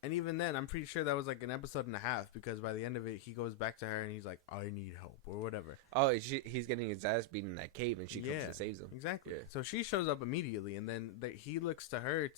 And even then, I'm pretty sure that was like an episode and a half, because by the end of it, he goes back to her and he's like, I need help or whatever. Oh, he's getting his ass beaten in that cave and she comes and saves him. Exactly. Yeah. So she shows up immediately, and then he looks to her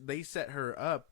they set her up,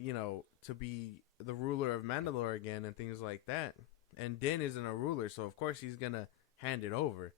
to be the ruler of Mandalore again and things like that. And Din isn't a ruler, so of course he's going to hand it over.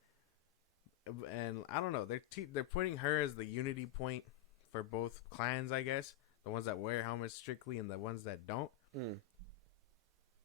And I don't know, they're putting her as the unity point for both clans, I guess. The ones that wear helmets strictly and the ones that don't.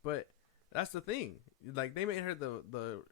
But that's the thing. Like, they made her the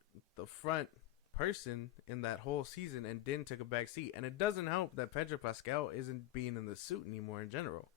front person in that whole season, and Din took a back seat. And it doesn't help that Pedro Pascal isn't being in the suit anymore in general.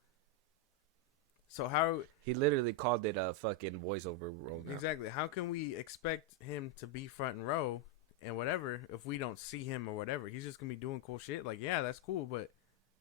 So how... He literally called it a fucking voiceover role now. Exactly. How can we expect him to be front and row and whatever if we don't see him or whatever? He's just going to be doing cool shit. Like, yeah, that's cool, but...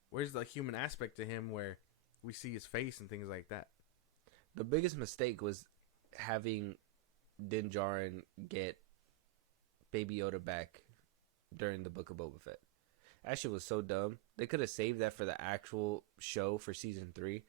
where's the human aspect to him where we see his face and things like that? The biggest mistake was having Din Djarin get Baby Yoda back during the Book of Boba Fett. That shit was so dumb. They could have saved that for the actual show for Season 3.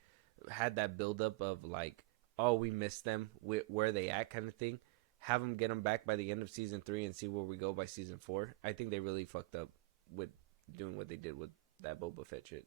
Had that buildup of like, oh, we missed them, where they at kind of thing. Have them get them back by the end of Season 3 and see where we go by Season 4. I think they really fucked up with doing what they did with that Boba Fett shit.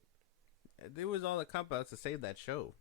There was all the cop outs to save that show.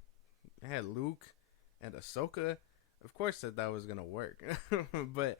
It had Luke and Ahsoka. Of course that was gonna work, but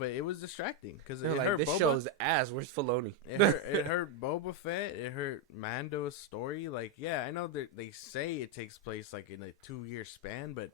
it was distracting because it like, hurt this Boba. show's ass. Where's Filoni? It hurt Boba Fett. It hurt Mando's story. Like, yeah, I know that they say it takes place like in a 2-year span, but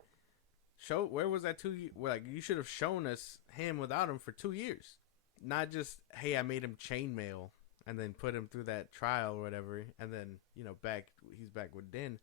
where was that 2 year? Like, you should have shown us him without him for 2 years, not just, hey, I made him chainmail and then put him through that trial or whatever, and then he's back with Din.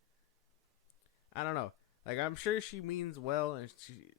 I don't know. Like, I'm sure she means well, and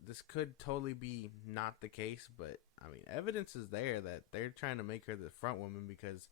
this could totally be not the case, but, I mean, evidence is there that they're trying to make her the front woman because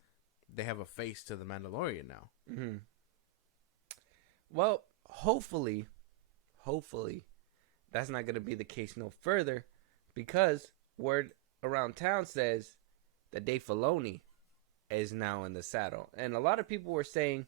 they have a face to the Mandalorian now. Mm-hmm. Well, hopefully, that's not going to be the case no further, because word around town says that Dave Filoni is now in the saddle. And a lot of people were saying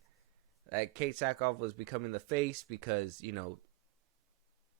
that Kate Sackhoff was becoming the face because,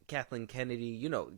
Kathleen Kennedy, you know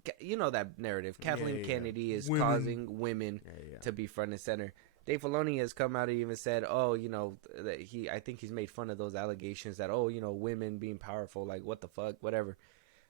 that narrative. Kathleen Kennedy is causing women to be front and center. Dave Filoni has come out and even said, that I think he's made fun of those allegations that, women being powerful, like, what the fuck, whatever.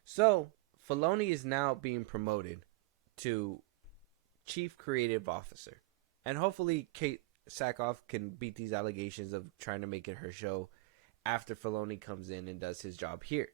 So, Filoni is now being promoted to Chief Creative Officer. And hopefully Kate Sackhoff can beat these allegations of trying to make it her show after Filoni comes in and does his job here.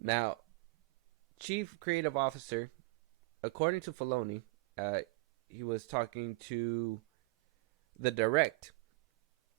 Now, Chief Creative Officer, according to Filoni, he was talking to the Direct,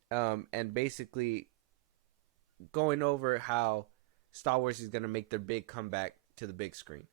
and basically going over how Star Wars is going to make their big comeback to the big screen,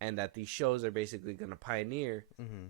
and that these shows are basically going to pioneer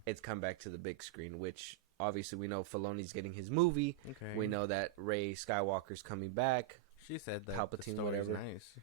its comeback to the big screen, which obviously we know Filoni's getting his movie. Okay. We know that Rey Skywalker's coming back. She said that Palpatine, the story's whatever. Nice.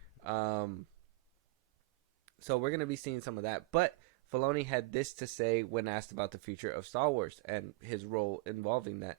So we're going to be seeing some of that. But Filoni had this to say when asked about the future of Star Wars and his role involving that.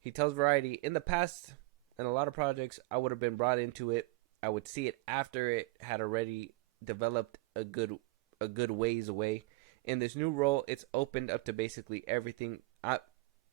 He tells Variety, in the past, in a lot of projects, I would have been brought into it. I would see it after it had already developed a good ways away. In this new role, it's opened up to basically everything.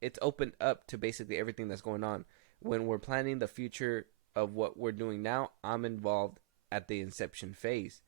It's opened up to basically everything that's going on. When we're planning the future of what we're doing now, I'm involved at the inception phase.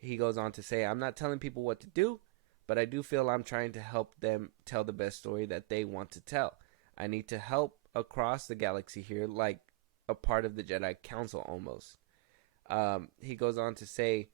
He goes on to say, I'm not telling people what to do, but I do feel I'm trying to help them tell the best story that they want to tell. I need to help across the galaxy here, like a part of the Jedi Council almost. He goes on to say,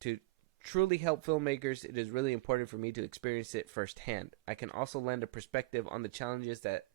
to truly help filmmakers, it is really important for me to experience it firsthand. I can also lend a perspective on the challenges that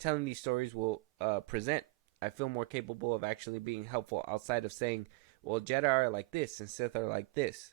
telling these stories will present. I feel more capable of actually being helpful outside of saying, well, Jedi are like this and Sith are like this.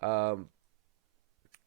And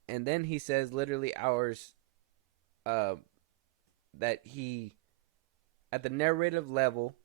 then he says literally hours that he, at the narrative level,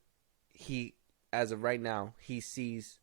he, as of right now, he sees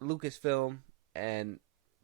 LucasFilm and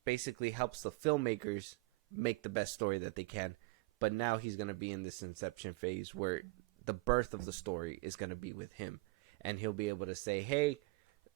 basically helps the filmmakers make the best story that they can. But now he's going to be in this inception phase where the birth of the story is going to be with him. And he'll be able to say, hey,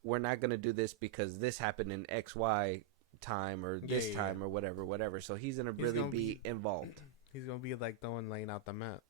we're not going to do this because this happened in XY time or this time or whatever. So he's going to really be involved. He's going to be like the one laying out the map.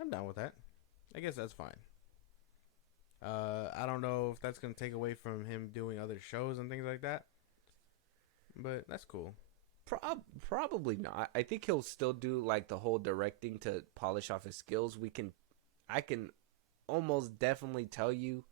I'm down with that. I guess that's fine. I don't know if that's going to take away from him doing other shows and things like that. But that's cool. Probably not. I think he'll still do like the whole directing to polish off his skills. I can almost definitely tell you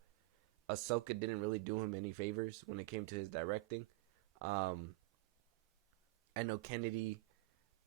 Ahsoka didn't really do him any favors when it came to his directing. I know Kennedy,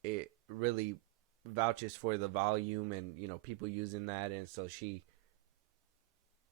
it really vouches for the volume and, people using that. And so she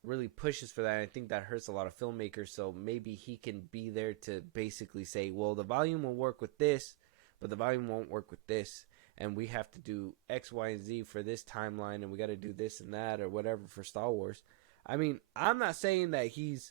really pushes for that. And I think that hurts a lot of filmmakers. So maybe he can be there to basically say, well, the volume will work with this, but the volume won't work with this. And we have to do X, Y, and Z for this timeline. And we got to do this and that or whatever for Star Wars. I mean, I'm not saying that he's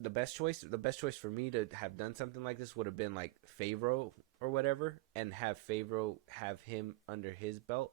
the best choice. The best choice for me to have done something like this would have been like Favreau or whatever, and have Favreau have him under his belt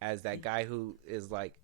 as that guy who is like,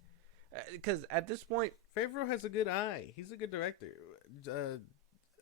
because at this point, Favreau has a good eye. He's a good director.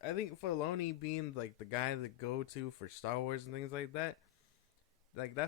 I think Filoni being like the guy to go to for Star Wars and things like that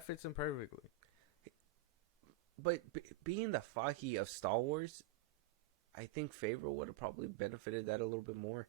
fits him perfectly. but being the Fahi of Star Wars, I think Favreau would have probably benefited that a little bit more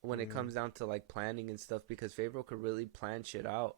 when it comes down to like planning and stuff, because Favreau could really plan shit out.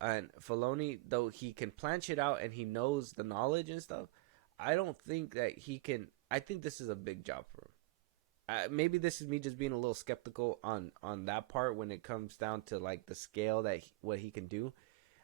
And Filoni, though he can plan shit out and he knows the knowledge and stuff, I don't think that he can. I think this is a big job for him. Maybe this is me just being a little skeptical on that part when it comes down to like the scale that what he can do.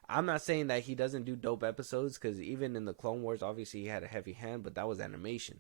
I'm not saying that he doesn't do dope episodes, because even in the Clone Wars, obviously he had a heavy hand, but that was animation.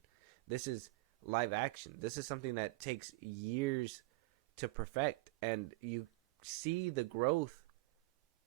This is live action. This is something that takes years to perfect, and you see the growth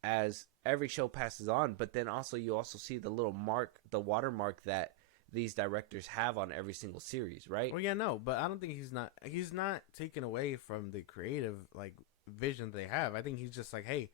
as every show passes on. But then also you also see the little mark, the watermark that these directors have on every single series, right? Well, yeah, no, but I don't think he's not taken away from the creative like vision they have. I think he's just like, hey,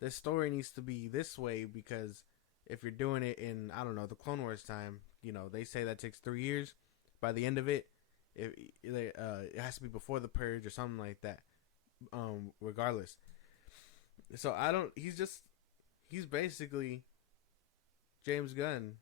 this story needs to be this way, because if you're doing it in, I don't know, the Clone Wars time, you know, they say that takes 3 years. By the end of it, it has to be before the Purge or something like that. Regardless. So he's basically James Gunn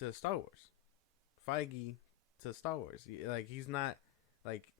to Star Wars. Feige to Star Wars. Like, he's not, like,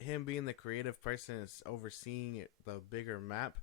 him being the creative person is overseeing it, the bigger map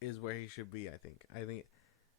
is where he should be, I think.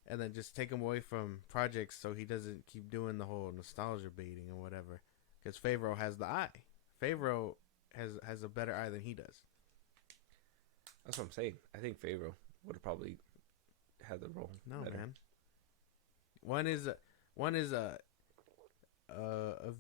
And then just take him away from projects so he doesn't keep doing the whole nostalgia baiting and whatever. Because Favreau has the eye. Favreau has a better eye than he does. That's what I'm saying. I think Favreau would have probably had the role. No, better. man. One is a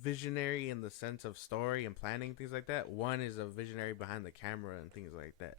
visionary in the sense of story and planning, things like that. One is a visionary behind the camera and things like that.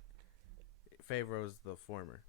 Favreau's the former,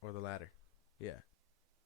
or the latter. Yeah.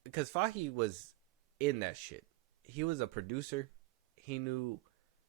Because Fahi was in that shit. He was a producer. He knew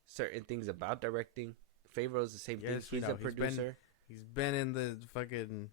certain things about directing. Favreau's the same thing. He's a producer. He's been in the fucking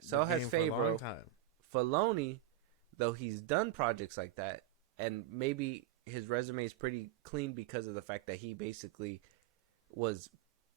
So has for a long Favreau. time. Filoni, though he's done projects like that, and maybe his resume is pretty clean because of the fact that he basically was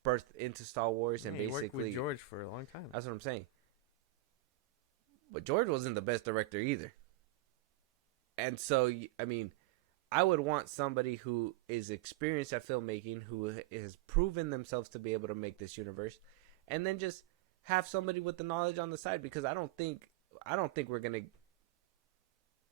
birthed into Star Wars and he basically worked with George for a long time. That's what I'm saying. But George wasn't the best director either. And so, I mean, I would want somebody who is experienced at filmmaking, who has proven themselves to be able to make this universe, and then just have somebody with the knowledge on the side, because I don't think we're gonna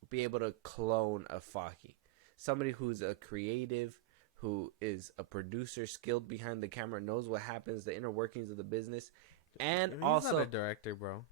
be able to clone a Fahi. Somebody who's a creative, who is a producer, skilled behind the camera, knows what happens, the inner workings of the business, and he's also not a director, bro.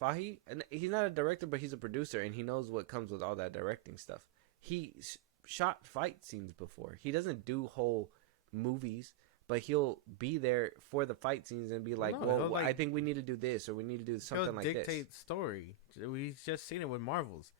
Fahi, and he's not a director, but he's a producer, and he knows what comes with all that directing stuff. He shot fight scenes before. He doesn't do whole movies, but he'll be there for the fight scenes and be like, "Well, I think we need to do this, or we need to do something like this." He'll dictate story. We've just seen it with Marvels.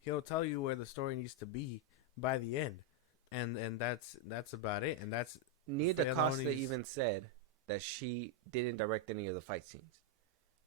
He'll tell you where the story needs to be by the end, and that's about it. And that's Nia DaCosta even said that she didn't direct any of the fight scenes.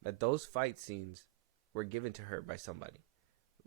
That those fight scenes were given to her by somebody.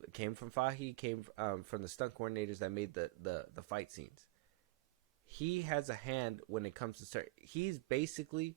It came from Fahi, came from the stunt coordinators that made the fight scenes. He has a hand when it comes to he's basically,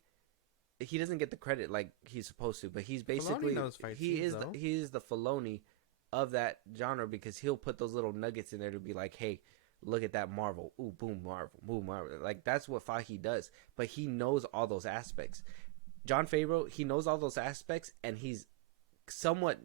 he doesn't get the credit like he's supposed to, but he's basically he is the Filoni of that genre, because he'll put those little nuggets in there to be like, hey, look at that Marvel, ooh, boom, Marvel, boom, Marvel. Like, that's what Fahi does, but he knows all those aspects. Jon Favreau, he knows all those aspects, and he somewhat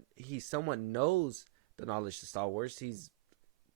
knows the knowledge to Star Wars. He's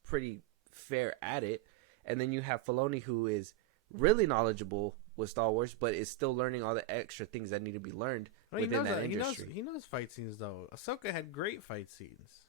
pretty fair at it. And then you have Filoni, who is really knowledgeable with Star Wars, but is still learning all the extra things that need to be learned within that industry. He knows fight scenes, though. Ahsoka had great fight scenes.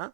Huh?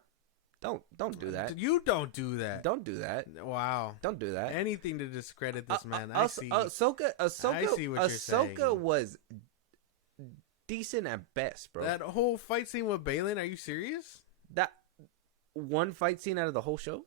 Don't do that. You don't do that. Don't do that. Wow. Don't do that. Anything to discredit this man. I see what you're saying. Ahsoka was decent at best, bro. That whole fight scene with Balin, are you serious? That one fight scene out of the whole show?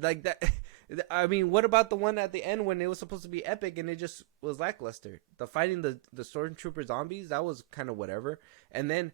Like that. I mean, what about the one at the end when it was supposed to be epic and it just was lackluster? The fighting the stormtrooper zombies, that was kind of whatever. And then,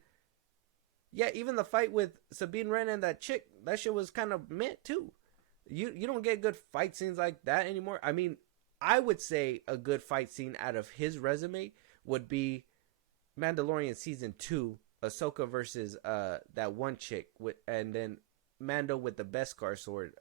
yeah, even the fight with Sabine Wren and that chick, that shit was kind of meh too. You don't get good fight scenes like that anymore. I mean, I would say a good fight scene out of his resume would be Mandalorian season 2, Ahsoka versus that one chick, and then Mando with the Beskar sword,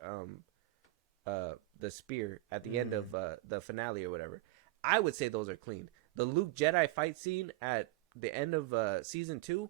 the spear at the end of the finale or whatever. I would say those are clean. The Luke Jedi fight scene at the end of season 2,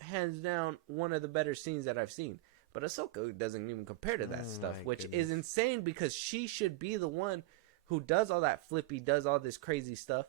hands down one of the better scenes that I've seen. But Ahsoka doesn't even compare to that stuff, which is insane because she should be the one who does all that flippy, does all this crazy stuff.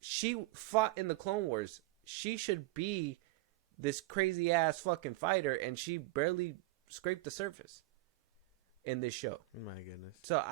She fought in the Clone Wars. She should be this crazy ass fucking fighter, and she barely scraped the surface in this show. My goodness. So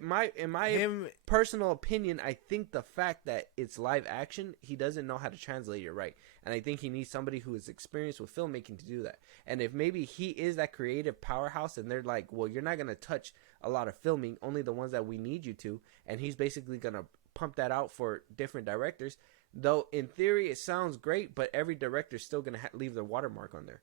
in my personal opinion, I think the fact that it's live action, he doesn't know how to translate it right. And I think he needs somebody who is experienced with filmmaking to do that. And if maybe he is that creative powerhouse and they're like, well, you're not going to touch a lot of filming, only the ones that we need you to. And he's basically going to pump that out for different directors. Though in theory it sounds great, but every director's still going to leave their watermark on there.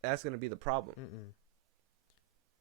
That's going to be the problem.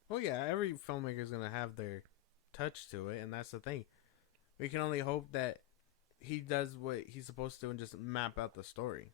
Well, yeah, every filmmaker is going to have their touch to it, and that's the thing. We can only hope that he does what he's supposed to and just map out the story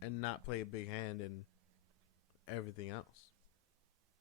and not play a big hand in everything else.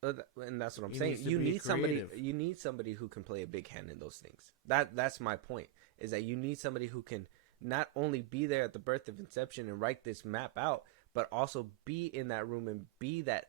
And that's what I'm saying. You need somebody who can play a big hand in those things. That's my point, is that you need somebody who can not only be there at the birth of Inception and write this map out, but also be in that room and be that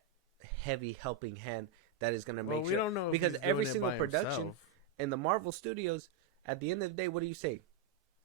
heavy helping hand that is going to make we don't know, because every single production in the Marvel Studios, at the end of the day, what do you say?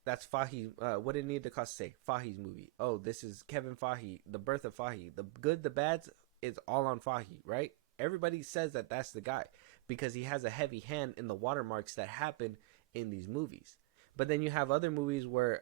That's Fahi. What did it need to cost to say? Fahi's movie. Oh, this is Kevin Feige, the birth of Feige. The good, the bads, it's all on Feige, right? Everybody says that that's the guy because he has a heavy hand in the watermarks that happen in these movies. But then you have other movies where,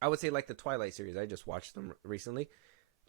I would say like the Twilight series. I just watched them recently.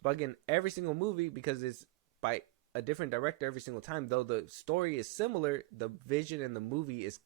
But again, every single movie, because it's by a different director every single time, though the story is similar, the vision in the movie is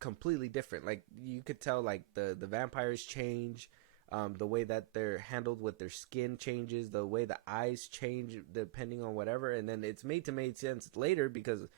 completely different. Like you could tell, like the vampires change, the way that they're handled with their skin changes, the way the eyes change depending on whatever, and then it's made sense later because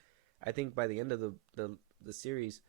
I think by the end of the series,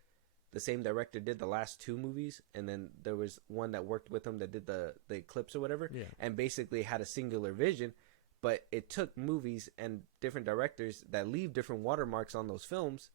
the same director did the last 2 movies, and then there was one that worked with him that did the Eclipse or whatever, and basically had a singular vision. But it took movies and different directors that leave different watermarks on those films.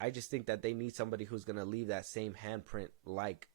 I just think that they need somebody who's going to leave that same handprint like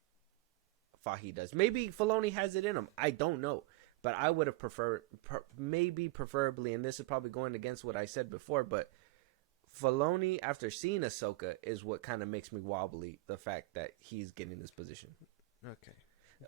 Fahi does. Maybe Filoni has it in him. I don't know. But I would have preferably, and this is probably going against what I said before, but Filoni, after seeing Ahsoka, is what kind of makes me wobbly, the fact that he's getting this position. Okay.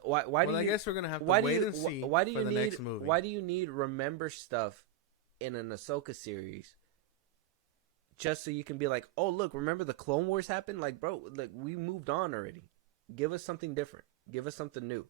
I guess we're gonna have to wait and see for the next movie. Why do you need remember stuff in an Ahsoka series just so you can be like, oh look, remember the Clone Wars happened? Like, bro, like we moved on already. Give us something different. Give us something new.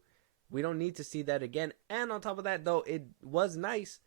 We don't need to see that again. And on top of that, though, it was nice.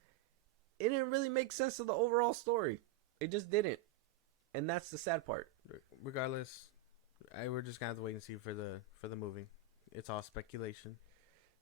It didn't really make sense of the overall story. It just didn't, and that's the sad part. Regardless, we're just gonna have to wait and see for the movie. It's all speculation.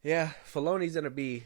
Yeah, Filoni's gonna be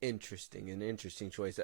interesting choice.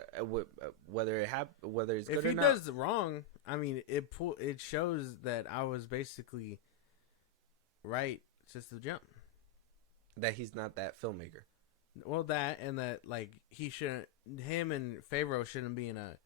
Whether it's good if or he not. does wrong, I mean, it shows that I was basically right since the jump. That he's not that filmmaker. Well, that and that like him and Favreau shouldn't be in a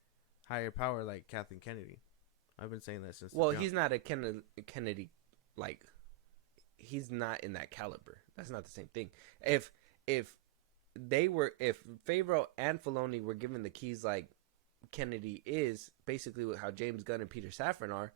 higher power like Kathleen Kennedy. I've been saying that since. Well, he's not a Kennedy like. He's not in that caliber. That's not the same thing. If Favreau and Filoni were given the keys like Kennedy is, basically how James Gunn and Peter Safran are,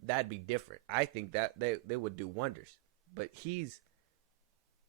that'd be different. I think that they would do wonders. But he's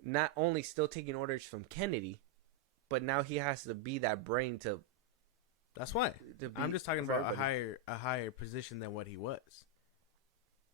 not only still taking orders from Kennedy, but now he has to be that brain to. That's why I'm just talking about a higher position than what he was.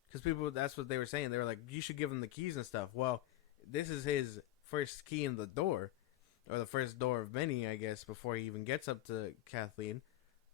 Because people, that's what they were saying. They were like, you should give him the keys and stuff. Well, this is his first key in the door, or the first door of many, I guess, before he even gets up to Kathleen.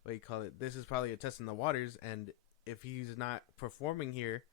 What do you call it? This is probably a test in the waters, and if he's not performing here,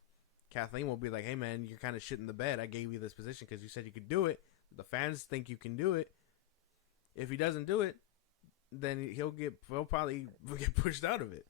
Kathleen will be like, hey, man, you're kind of shit in the bed. I gave you this position because you said you could do it. The fans think you can do it. If he doesn't do it, then he'll probably get pushed out of it.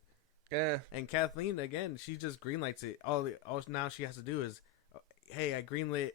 Yeah. And Kathleen, again, she just greenlights it. All now she has to do is, hey, I greenlit,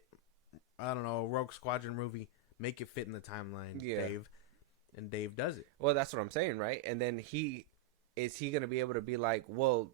I don't know, a Rogue Squadron movie. Make it fit in the timeline, Dave. and Dave does it. Well, that's what I'm saying, right? And then is he going to be able to be like, well,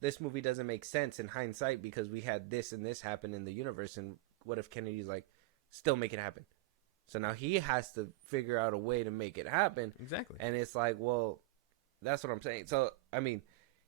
this movie doesn't make sense in hindsight because we had this and this happen in the universe, and what if Kennedy's like, still make it happen? So now he has to figure out a way to make it happen. Exactly. And it's like, well, that's what I'm saying. So, I mean,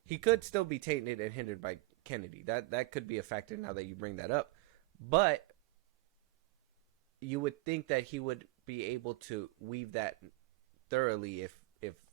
he could still be tainted and hindered by Kennedy. That could be a factor now that you bring that up. But you would think that he would be able to weave that thoroughly if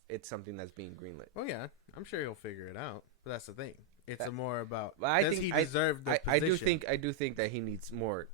it's something that's being greenlit. Well, yeah, I'm sure he'll figure it out. But that's the thing. It's more about does he deserve the position? I do think that he needs more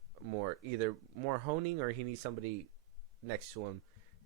either more honing, or he needs somebody next to him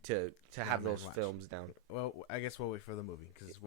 to have those films down. Well, I guess we'll wait for the movie because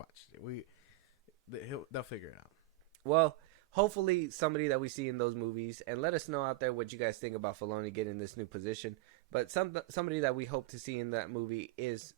they'll figure it out. Well, hopefully somebody that we see in those movies, and let us know out there what you guys think about Filoni getting this new position. But somebody that we hope to see in that movie is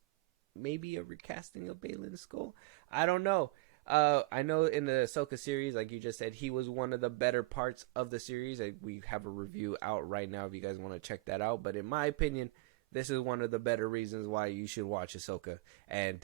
maybe a recasting of Baylan Skoll. I don't know. I know in the Ahsoka series, like you just said, he was one of the better parts of the series. We have a review out right now if you guys want to check that out. But in my opinion, this is one of the better reasons why you should watch Ahsoka. And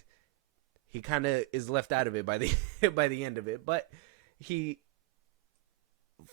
he kind of is left out of it by the by the end of it. But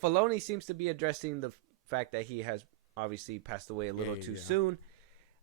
Filoni seems to be addressing the fact that he has obviously passed away a little too soon.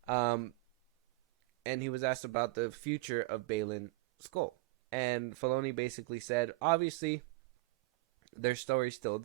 And he was asked about the future of Baylan Skoll. And Filoni basically said, obviously, their story's still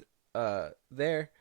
there.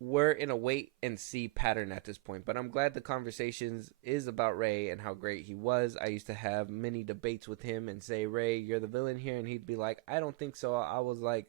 We're in a wait and see pattern at this point. But I'm glad the conversations is about Rey and how great he was. I used to have many debates with him and say, Rey, you're the villain here. And he'd be like, I don't think so. I was like,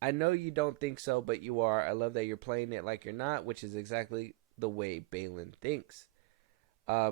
I know you don't think so, but you are. I love that you're playing it like you're not, which is exactly the way Baylan thinks.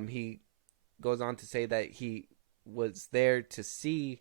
He goes on to say that he was there to see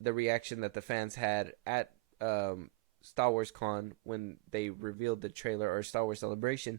the reaction that the fans had at Star Wars Con when they revealed the trailer, or Star Wars Celebration,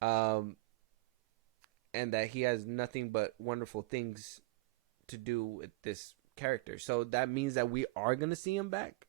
and that he has nothing but wonderful things to do with this character. So that means that we are going to see him back?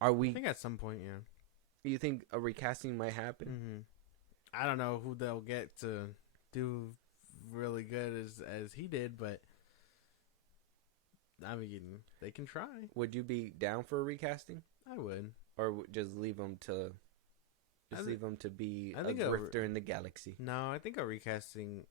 Are we? I think at some point, yeah. You think a recasting might happen? Mm-hmm. I don't know who they'll get to do really good as he did, but I mean, they can try. Would you be down for a recasting? I would. Or just leave him to be a grifter in the galaxy? No, I think a recasting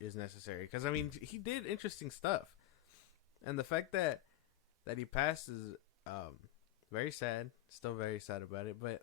is necessary, because I mean, he did interesting stuff, and the fact that he passed is very sad. Still very sad about it, but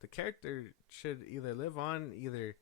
the character should either live on, either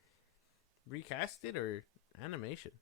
recast it, or animation.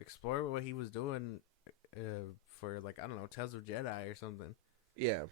Explore what he was doing for, like, I don't know, Tales of Jedi or something. Yeah.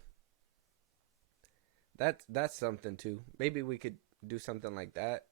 That's something too. Maybe we could do something like that.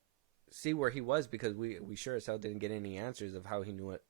See where he was, because we sure as hell didn't get any answers of how he knew it,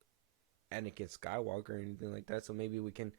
Anakin Skywalker or anything like that. So maybe we can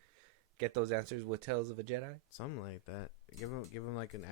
get those answers with Tales of a Jedi. Something like that. Give him like an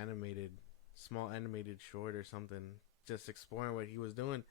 small animated short or something, just exploring what he was doing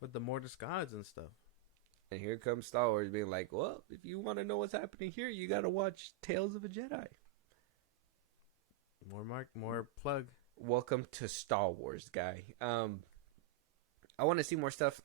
with the Mortis gods and stuff. And here comes Star Wars being like, well, if you want to know what's happening here, you got to watch Tales of a Jedi. More plug. Welcome to Star Wars, guy. I want to see more stuff.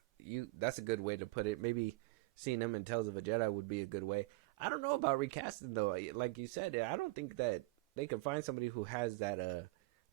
That's a good way to put it. Maybe seeing him in Tales of a Jedi would be a good way. I don't know about recasting, though. Like you said, I don't think that they can find somebody who has that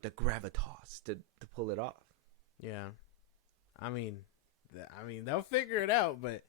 the gravitas to pull it off. Yeah. I mean, they'll figure it out, but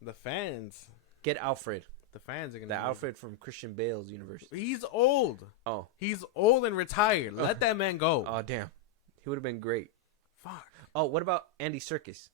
the fans... Get Alfred. The fans are going to... The Alfred from Christian Bale's universe. He's old. Oh. He's old and retired. Let that man go. Oh, damn. He would have been great. Fuck. Oh, what about Andy Serkis?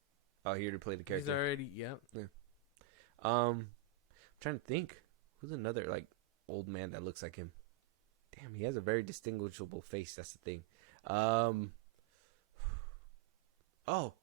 Oh, here to play the character. He's already... Yep. Yeah. I'm trying to think. Who's another, like, old man that looks like him? Damn, he has a very distinguishable face. That's the thing. Oh,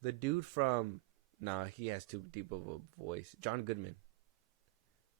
the dude from... Nah, he has too deep of a voice. John Goodman.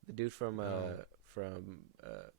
The dude from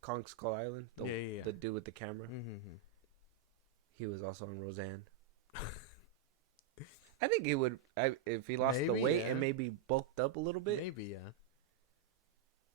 Kong Skull Island. The dude with the camera. Mm-hmm. He was also on Roseanne. I think he would, if he lost the weight and maybe bulked up a little bit. Maybe, yeah.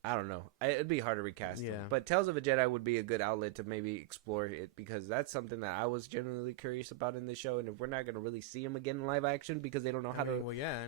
I don't know. It'd be hard to recast Yeah. them. But Tales of a Jedi would be a good outlet to maybe explore it, because that's something that I was genuinely curious about in this show. And if we're not going to really see him again in live action because they don't know how to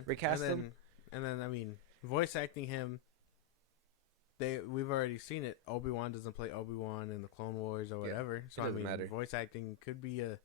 recast him. And then, I mean, voice acting him, we've already seen it. Obi-Wan doesn't play Obi-Wan in the Clone Wars or whatever. So, I mean, matter. Voice acting could be a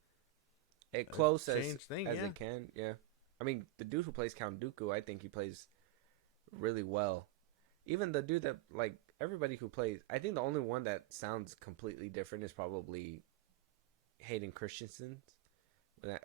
close as thing, it can. Yeah. I mean, the dude who plays Count Dooku, I think he plays really well. Even the dude that, like, everybody who plays, I think the only one that sounds completely different is probably Hayden Christensen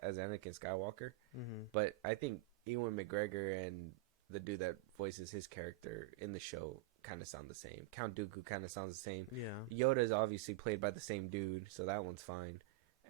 as Anakin Skywalker. Mm-hmm. But I think Ewan McGregor and the dude that voices his character in the show kind of sound the same. Count Dooku kind of sounds the same. Yeah. Yoda is obviously played by the same dude, so that one's fine.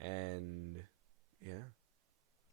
And, yeah.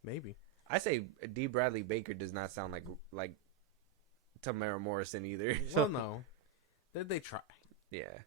Maybe. I say D. Bradley Baker does not sound like Tamara Morrison either. So, well, no. They try. Yeah.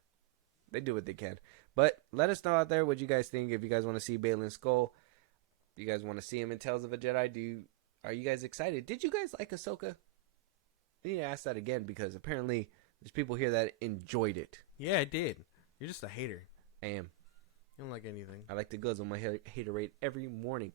They do what they can. But let us know out there what you guys think. If you guys want to see Baylan Skoll, you guys want to see him in Tales of a Jedi, are you guys excited? Did you guys like Ahsoka? I need to ask that again, because apparently there's people here that enjoyed it. Yeah, I did. You're just a hater. I am. You don't like anything. I like to guzzle my hater rate every morning.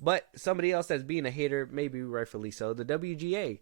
But somebody else that's being a hater, maybe rightfully so, the WGA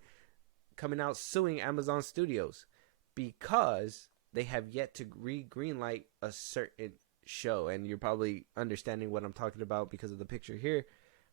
coming out suing Amazon Studios because they have yet to greenlight a certain show. And you're probably understanding what I'm talking about because of the picture here.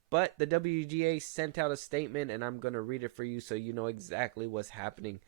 But the WGA sent out a statement, and I'm going to read it for you so you know exactly what's happening.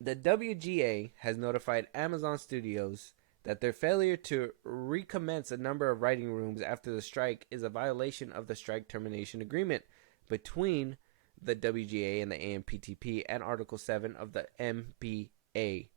The WGA has notified Amazon Studios that their failure to recommence a number of writing rooms after the strike is a violation of the strike termination agreement between the WGA and the AMPTP and Article 7 of the MPA.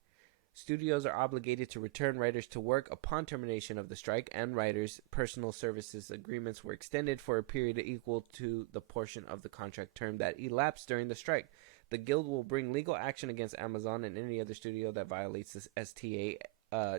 Studios are obligated to return writers to work upon termination of the strike, and writers' personal services agreements were extended for a period equal to the portion of the contract term that elapsed during the strike. The Guild will bring legal action against Amazon and any other studio that violates this STA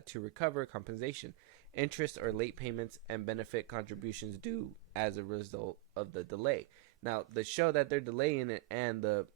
to recover compensation, interest, or late payments and benefit contributions due as a result of the delay. Now, the show that they're delaying it and the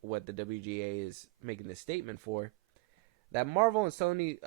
what the WGA is making this statement for, that Marvel and Sony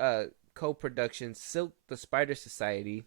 co-production Silk the Spider Society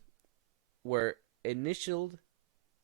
were initialed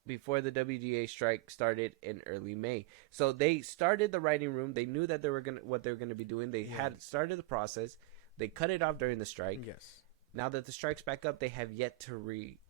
before the WGA strike started in early May. So they started the writing room. They knew that they were what they were going to be doing. They had started the process. They cut it off during the strike. Yes. Now that the strike's back up, they have yet to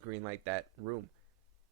greenlight that room.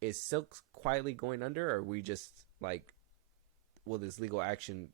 Is Silk quietly going under, or are we just like, will this legal action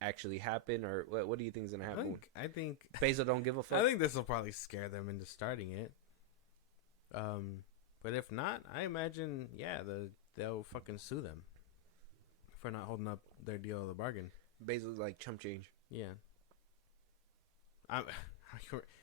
actually happen, or what do you think is going to happen? I think Basil don't give a fuck. I think this will probably scare them into starting it. But if not, I imagine they'll fucking sue them for not holding up their deal of the bargain. Basil's like chump change. Yeah.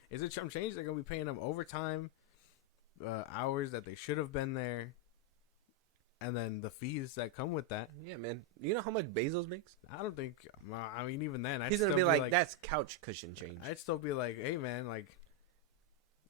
Is it chump change? They're gonna be paying them overtime, hours that they should have been there, and then the fees that come with that. Yeah, man. You know how much Bezos makes? I don't think. I mean, even then, he's gonna be like, that's couch cushion change. I'd still be like, hey, man, like,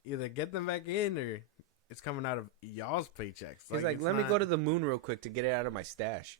either get them back in or it's coming out of y'all's paychecks. He's like, let me go to the moon real quick to get it out of my stash.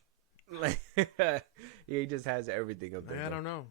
Like, yeah, he just has everything up there. I don't know.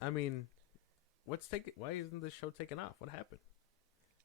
I mean, why isn't this show taking off? What happened?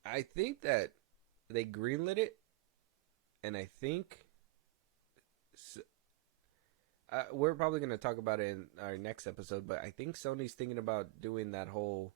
I think that they greenlit it, and I think we're probably going to talk about it in our next episode, but I think Sony's thinking about doing that whole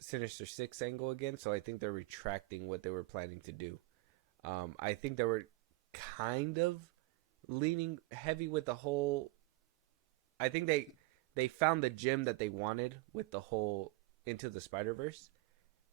Sinister Six angle again, so I think they're retracting what they were planning to do. I think they were kind of leaning heavy with the whole... I think they found the gem that they wanted with the whole Into the Spider-Verse,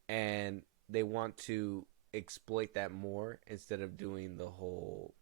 and they want to exploit that more instead of doing the whole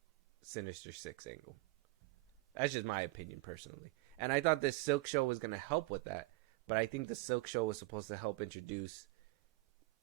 Sinister Six angle. That's just my opinion personally. And I thought this Silk show was going to help with that, but I think the Silk show was supposed to help introduce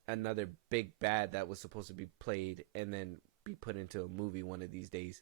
another big bad that was supposed to be played and then be put into a movie one of these days,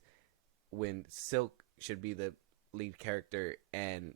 when Silk should be the lead character and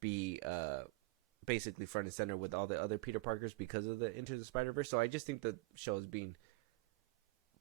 be basically front and center with all the other Peter Parkers because of the Into the Spider-Verse. So I just think the show is being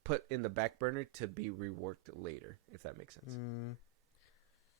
put in the back burner to be reworked later, if that makes sense.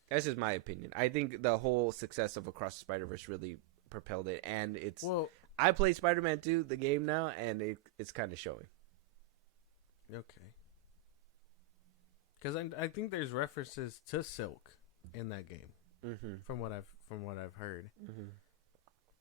That's just my opinion. I think the whole success of Across the Spider-Verse really propelled it, and it's. Well, I play Spider-Man 2, the game now, and it's kind of showing. okay. Because I think there's references to Silk in that game, from what I've heard,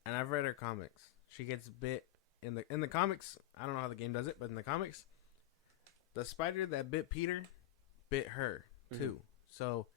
and I've read her comics. She gets bit in the comics. I don't know how the game does it, but in the comics, the spider that bit Peter bit her too. So,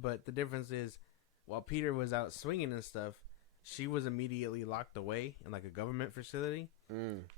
but the difference is, while Peter was out swinging and stuff, she was immediately locked away in like a government facility.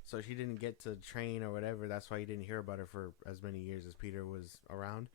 So she didn't get to train or whatever. That's why you didn't hear about her for as many years as Peter was around.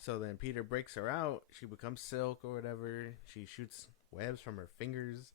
So then Peter breaks her out. She becomes Silk or whatever. She shoots webs from her fingers.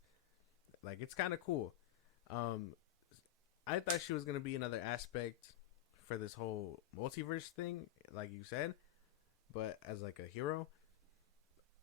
Like, it's kind of cool. I thought she was going to be another aspect for this whole multiverse thing, like you said, but as like a hero.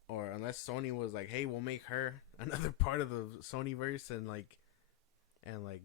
Or unless Sony was like, hey, we'll make her another part of the Sonyverse, and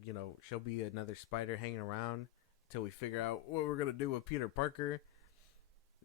you know, she'll be another spider hanging around till we figure out what we're gonna do with Peter Parker.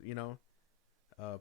You know,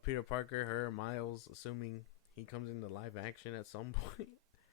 Peter Parker, her, Miles, assuming he comes into live action at some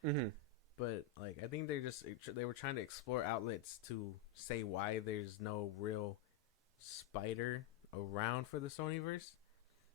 point. But like, I think they were trying to explore outlets to say why there's no real spider around for the Sonyverse.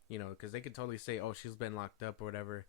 You know, because they could totally say, oh, she's been locked up or whatever.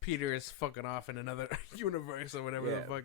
Peter is fucking off in another universe or whatever the fuck.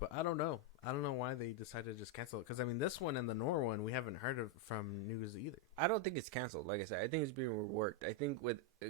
But I don't know. I don't know why they decided to just cancel it. Because, I mean, this one and the Nor one, we haven't heard of from news either. I don't think it's canceled. Like I said, I think it's being reworked. I think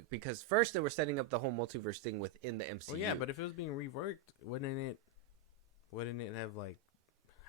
because first they were setting up the whole multiverse thing within the MCU. Well, yeah, but if it was being reworked, wouldn't it have, like,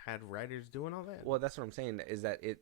had writers doing all that? Well, that's what I'm saying, is that it...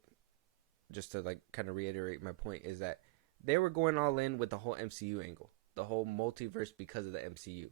Just to like kind of reiterate my point, is that they were going all in with the whole MCU angle, the whole multiverse because of the MCU.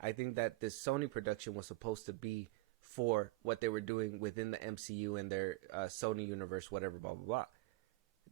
I think that this Sony production was supposed to be for what they were doing within the MCU and their Sony universe, whatever, blah, blah, blah.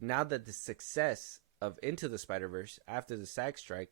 Now that the success of Into the Spider-Verse after the SAG strike,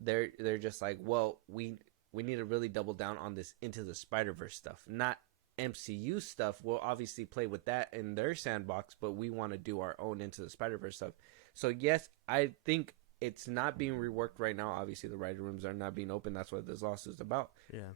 they're just like, well, we need to really double down on this Into the Spider-Verse stuff, not MCU stuff. We'll obviously play with that in their sandbox, but we want to do our own Into the Spider-Verse stuff. So yes, I think it's not being reworked right now. Obviously the writing rooms are not being open. That's what this lawsuit is about. Yeah.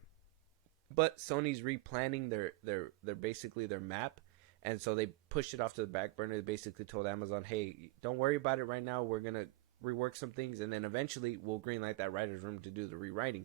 But Sony's replanning their basically their map, and so they pushed it off to the back burner. They basically told Amazon, hey, don't worry about it right now. We're gonna rework some things, and then eventually we'll greenlight that writer's room to do the rewriting.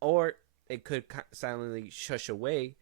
Or it could silently shush away.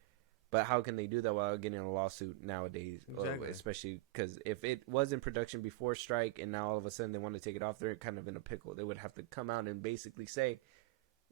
But how can they do that without getting a lawsuit nowadays? Exactly. Especially because if it was in production before strike and now all of a sudden they want to take it off, they're kind of in a pickle. They would have to come out and basically say,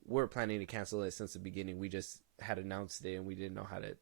we're planning to cancel it since the beginning. We just had announced it and we didn't know how to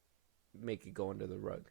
make it go under the rug.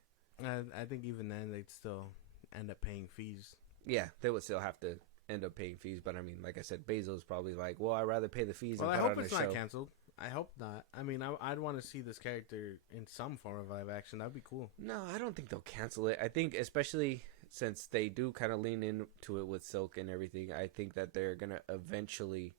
I think even then they'd still end up paying fees. Yeah, they would still have to end up paying fees. But I mean, like I said, Bezos probably like, well, I'd rather pay the fees. Well, and I put hope on it's a not show. canceled. I hope not. I mean, I'd want to see this character in some form of live action. That'd be cool. No, I don't think they'll cancel it. I think, especially since they do kind of lean into it with Silk and everything, I think that they're going to eventually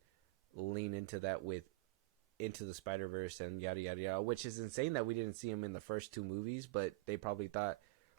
lean into that with Into the Spider-Verse and yada, yada, yada, which is insane that we didn't see him in the first two movies, but they probably thought,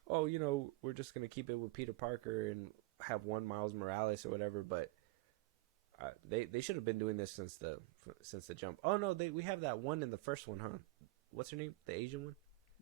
oh, you know, we're just going to keep it with Peter Parker and have one Miles Morales or whatever, but they should have been doing this since the jump. Oh no, we have that one in the first one, huh? What's her name? The Asian one?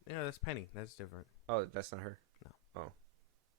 Yeah, that's Penny. That's different. Oh, that's not her. No. Oh,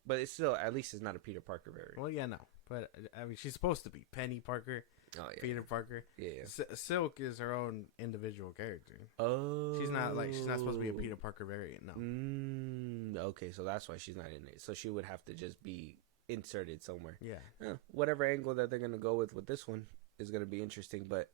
but it's still, at least it's not a Peter Parker variant. Well, yeah, no, but I mean, she's supposed to be Penny Parker. Oh yeah, Peter Parker. Yeah. Silk is her own individual character. Oh, she's not supposed to be a Peter Parker variant. No. Okay, so that's why she's not in it. So she would have to just be inserted somewhere. Yeah. Whatever angle that they're gonna go with this one is gonna be interesting, but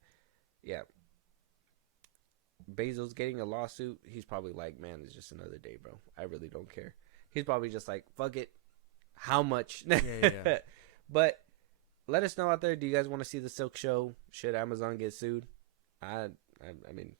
yeah. Bezos getting a lawsuit, he's probably like, man, it's just another day, bro. I really don't care. He's probably just like, fuck it. How much? Yeah. But let us know out there. Do you guys want to see the Silk show? Should Amazon get sued? I mean,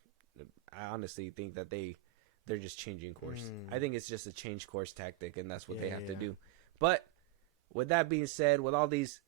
I honestly think that they're just changing course. I think it's just a change course tactic, and that's what they have to do. But with that being said, with all these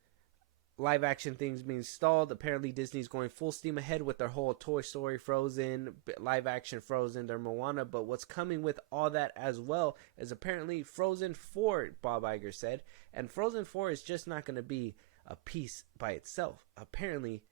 live action things being stalled, apparently Disney's going full steam ahead with their whole Toy Story Frozen, live action Frozen, their Moana. But what's coming with all that as well is apparently Frozen 4, Bob Iger said. And Frozen 4 is just not going to be a piece by itself. Apparently,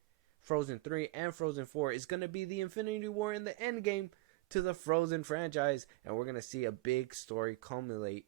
Frozen 3 and Frozen 4 is going to be the Infinity War in the Endgame to the Frozen franchise, and we're going to see a big story culminate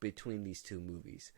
between these two movies.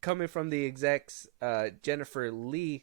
Coming from the execs, Jennifer Lee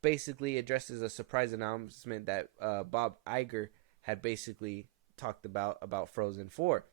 basically addresses a surprise announcement that Bob Iger had basically talked about Frozen 4.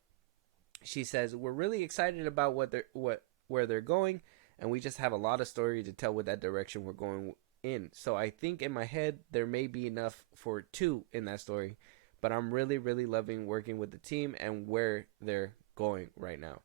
She says, "We're really excited about where they're going, and we just have a lot of story to tell with that direction we're going in. So I think in my head there may be enough for 2 in that story, but I'm really, really loving working with the team and where they're going right now."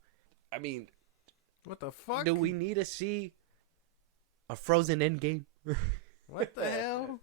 I mean, what the fuck? do we need to see a Frozen Endgame? What the hell?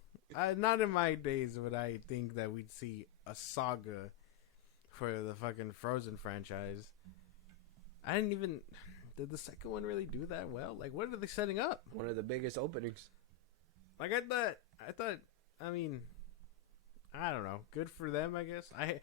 Not in my days would I think that we'd see a saga for the fucking Frozen franchise. I didn't even... Did the second one really do that well? Like, what are they setting up? One of the biggest openings. Like, I thought, I mean, I don't know. Good for them, I guess. I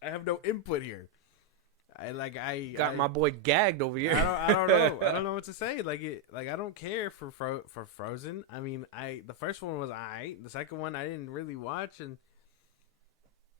have no input here. I my boy gagged over here. I don't know. I don't know what to say. I don't care for Frozen. I mean, the first one was alright. The second one I didn't really watch, and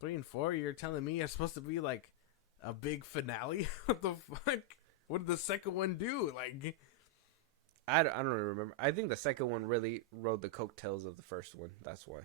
3 and 4, you're telling me it's supposed to be like a big finale? What the fuck? What did the second one do? Like, I don't remember. I think the second one really rode the coattails of the first one. That's why.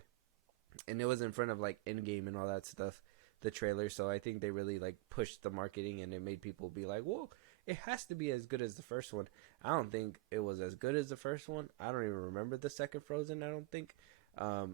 And it was in front of like Endgame and all that stuff, the trailer. So I think they really like pushed the marketing, and it made people be like, "Whoa, it has to be as good as the first one." I don't think it was as good as the first one. I don't even remember the second Frozen. I don't think. I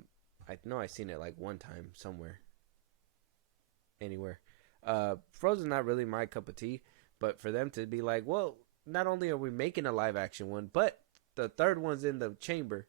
know I seen it like one time somewhere. Anywhere. Frozen's not really my cup of tea, but for them to be like, well, not only are we making a live action one, but the third one's in the chamber,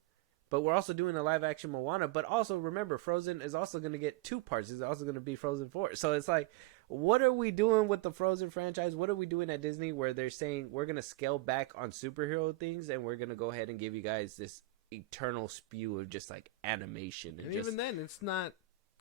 but we're also doing a live action Moana. But also remember, Frozen is also going to get 2 parts. It's also going to be Frozen 4. So it's like, what are we doing with the Frozen franchise? What are we doing at Disney where they're saying we're going to scale back on superhero things, and we're going to go ahead and give you guys this eternal spew of just like animation? And even then, it's not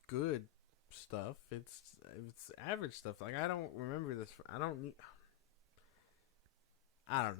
good stuff. It's average stuff. Like, I don't remember this. I don't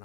know.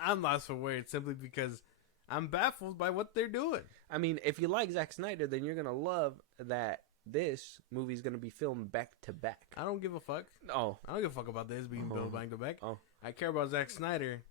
I'm lost for words simply because I'm baffled by what they're doing. I mean, if you like Zack Snyder, then you're gonna love that this movie is gonna be filmed back to back. I don't give a fuck. Oh, I don't give a fuck about this being filmed back to back. Oh, I care about Zack Snyder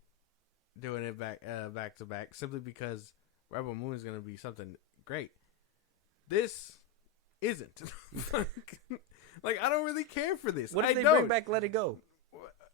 doing it back to back simply because Rebel Moon is gonna be something great. This isn't. Like, I don't really care for this. What if they bring back Let It Go?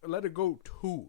Let It Go 2.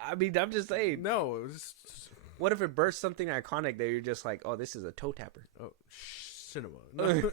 I mean, I'm just saying. No, it was just... What if it bursts something iconic that you're just like, oh, this is a toe tapper? Oh, cinema. No.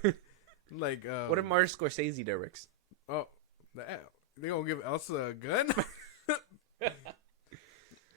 Like, what if Martin Scorsese directs? Oh, they gonna give Elsa a gun?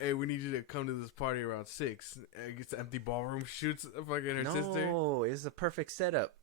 Hey, we need you to come to this party around 6. Gets an empty ballroom, shoots fucking her sister. No, it's a perfect setup.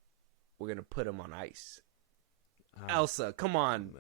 We're gonna put him on ice. Elsa, come on.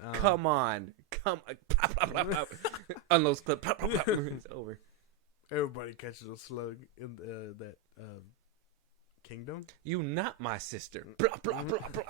Unloads clip. It's over. Everybody catches a slug in that kingdom. You not my sister. Blah, blah, blah, blah.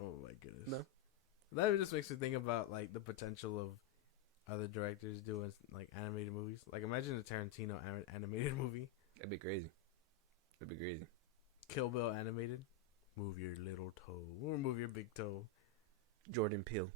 Oh my goodness. No. That just makes me think about like the potential of other directors doing like animated movies. Like, imagine a Tarantino animated movie. That'd be crazy. Kill Bill animated. Move your little toe or move your big toe. Jordan Peele.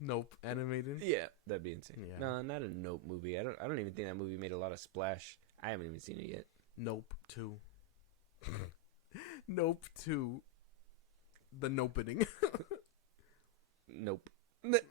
Nope, animated. Yeah, that'd be insane. Yeah. No, not a Nope movie. I don't even think that movie made a lot of splash. I haven't even seen it yet. Nope 2. Nope 2. The nopening. Nope.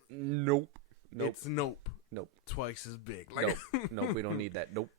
Nope. It's Nope. Nope. Twice as big. Like, Nope. We don't need that. Nope.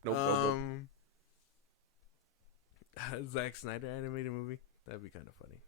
Zack Snyder animated movie. That'd be kind of funny.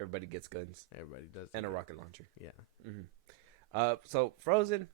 Everybody gets guns. Everybody does. And a rocket launcher. Yeah. Mm-hmm. So Frozen.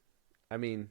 I mean,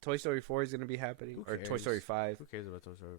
Toy Story 4 is going to be happening, or Toy Story 5. Who cares about Toy Story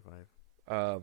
5?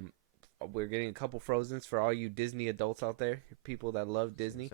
We're getting a couple Frozens for all you Disney adults out there, people that love Disney.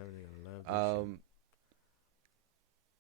I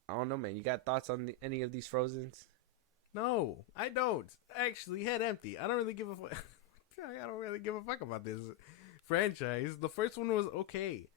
don't know, man. You got thoughts on any of these Frozens? No, I don't. Actually, head empty. I don't really give a fuck. I don't really give a fuck about this franchise. The first one was okay.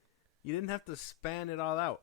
You didn't have to span it all out.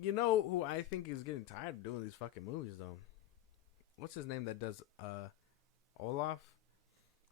You know who I think is getting tired of doing these fucking movies, though? what's his name that does Olaf?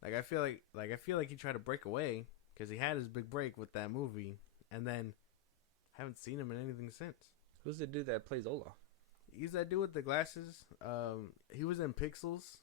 I feel like he tried to break away because he had his big break with that movie, and then haven't seen him in anything since. Who's the dude that plays Olaf? He's that dude with the glasses. He was in Pixels,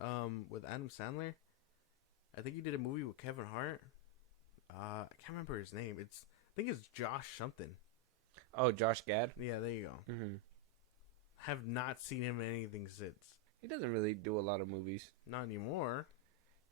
with Adam Sandler. I think he did a movie with Kevin Hart. I can't remember his name. I think it's Josh something. Oh, Josh Gad. Yeah, there you go. Mm-hmm. Have not seen him in anything since. He doesn't really do a lot of movies. Not anymore.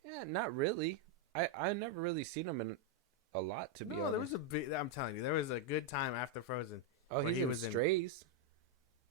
Yeah, not really. I never really seen him in a lot, to be honest. No, there was a big. I'm telling you, there was a good time after Frozen. Oh, he in was Strays.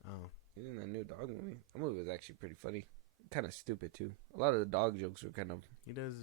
Oh, He's in that new dog movie. That movie was actually pretty funny. Kind of stupid too. A lot of the dog jokes were kind of. He does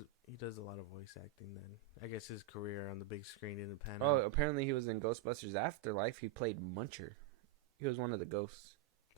a lot of voice acting. Then I guess his career on the big screen didn't pan Oh, out. apparently he was in Ghostbusters Afterlife. He played Muncher. He was one of the ghosts.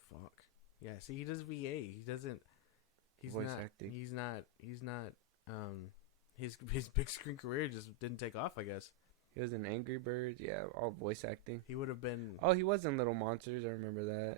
Fuck. Yeah. See, he does VA. He doesn't. He's Voice not. acting. He's not. His big screen career just didn't take off. I guess He was in Angry Birds. Yeah, all voice acting. he would have been. Oh, he was in Little Monsters. I remember that.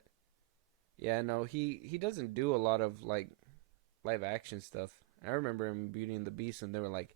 Yeah, no, he doesn't do a lot of like live action stuff. I remember him in Beauty and the Beast, and they were like,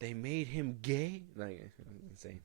they made him gay. Like, it was insane.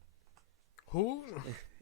Who?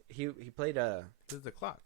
He played This is the clock.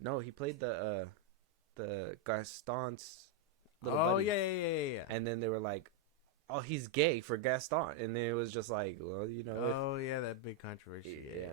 no, he played the Gaston's little Oh buddy. yeah. And then they were like, oh, he's gay for Gaston, and then it was just like, well, you know. Oh yeah, that big controversy. Yeah.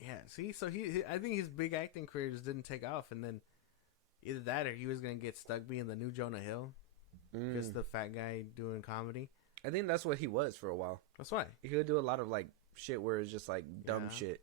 Yeah. See, so I think his big acting career just didn't take off, and then either that or he was gonna get stuck being the new Jonah Hill, just the fat guy doing comedy. I think that's what he was for a while. That's why. He would do a lot of like shit where it's just like dumb Yeah. shit.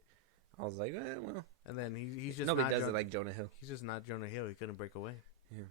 I was like, well, And then he's just nobody not does it Jonah, like Jonah Hill. he's just not Jonah Hill. He couldn't break away. Yeah.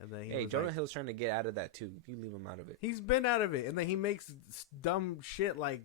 And then Hey, Jonah Hill's trying to get out of that too. You leave him out of it. He's been out of it, and then he makes dumb shit like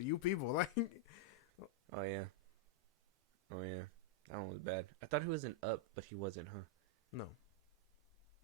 you people like. Oh yeah. That one was bad. I thought he was in Up, but he wasn't, huh? No.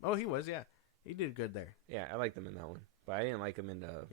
Oh, he was. Yeah, he did good there. Yeah, I liked him in that one, but I didn't like him in that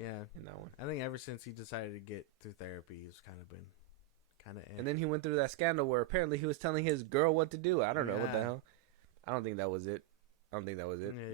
one. I think ever since he decided to get through therapy, he's kind of been And then he went through that scandal where apparently he was telling his girl what to do. I don't know what the Yeah. hell. I don't think that was it. Yeah,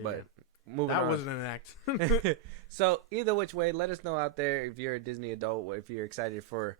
But moving that on. wasn't an act. So either which way, let us know out there if you're a Disney adult, if you're excited for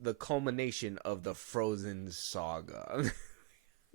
the culmination of the Frozen saga.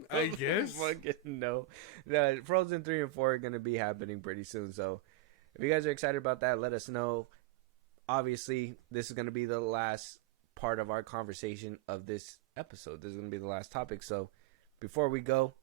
I guess. Fucking no. The Frozen 3 and 4 are going to be happening pretty soon. So if you guys are excited about that, let us know. Obviously, this is going to be the last part of our conversation of this episode. This is going to be the last topic. So before we go,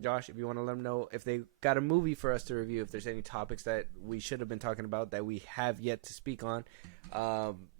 Josh, if you want to let them know if they got a movie for us to review, if there's any topics that we should have been talking about that we have yet to speak on,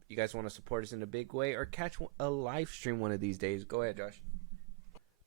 you guys want to support us in a big way or catch a live stream one of these days, go ahead, Josh.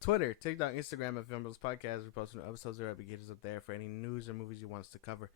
Twitter, TikTok, Instagram at FilmBros Podcast. We're posting new episodes or episodes up there for any news or movies you want us to cover.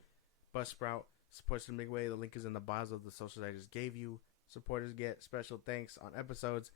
Buzzsprout supports in a big way. The link is in the bio of the socials I just gave you. Supporters get special thanks on episodes.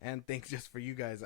And thanks just for you guys.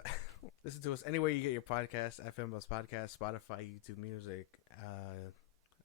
Listen to us anywhere you get your podcasts. at FilmBros Podcast, Spotify, YouTube Music,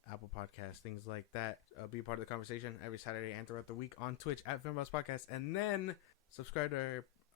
Apple Podcasts, things like that. Be a part of the conversation every Saturday and throughout the week on Twitch at FilmBros Podcast. And then subscribe to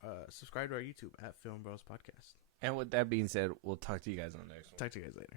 our YouTube at FilmBros Podcast. And with that being said, we'll talk to you guys on the next one. Talk to you guys later.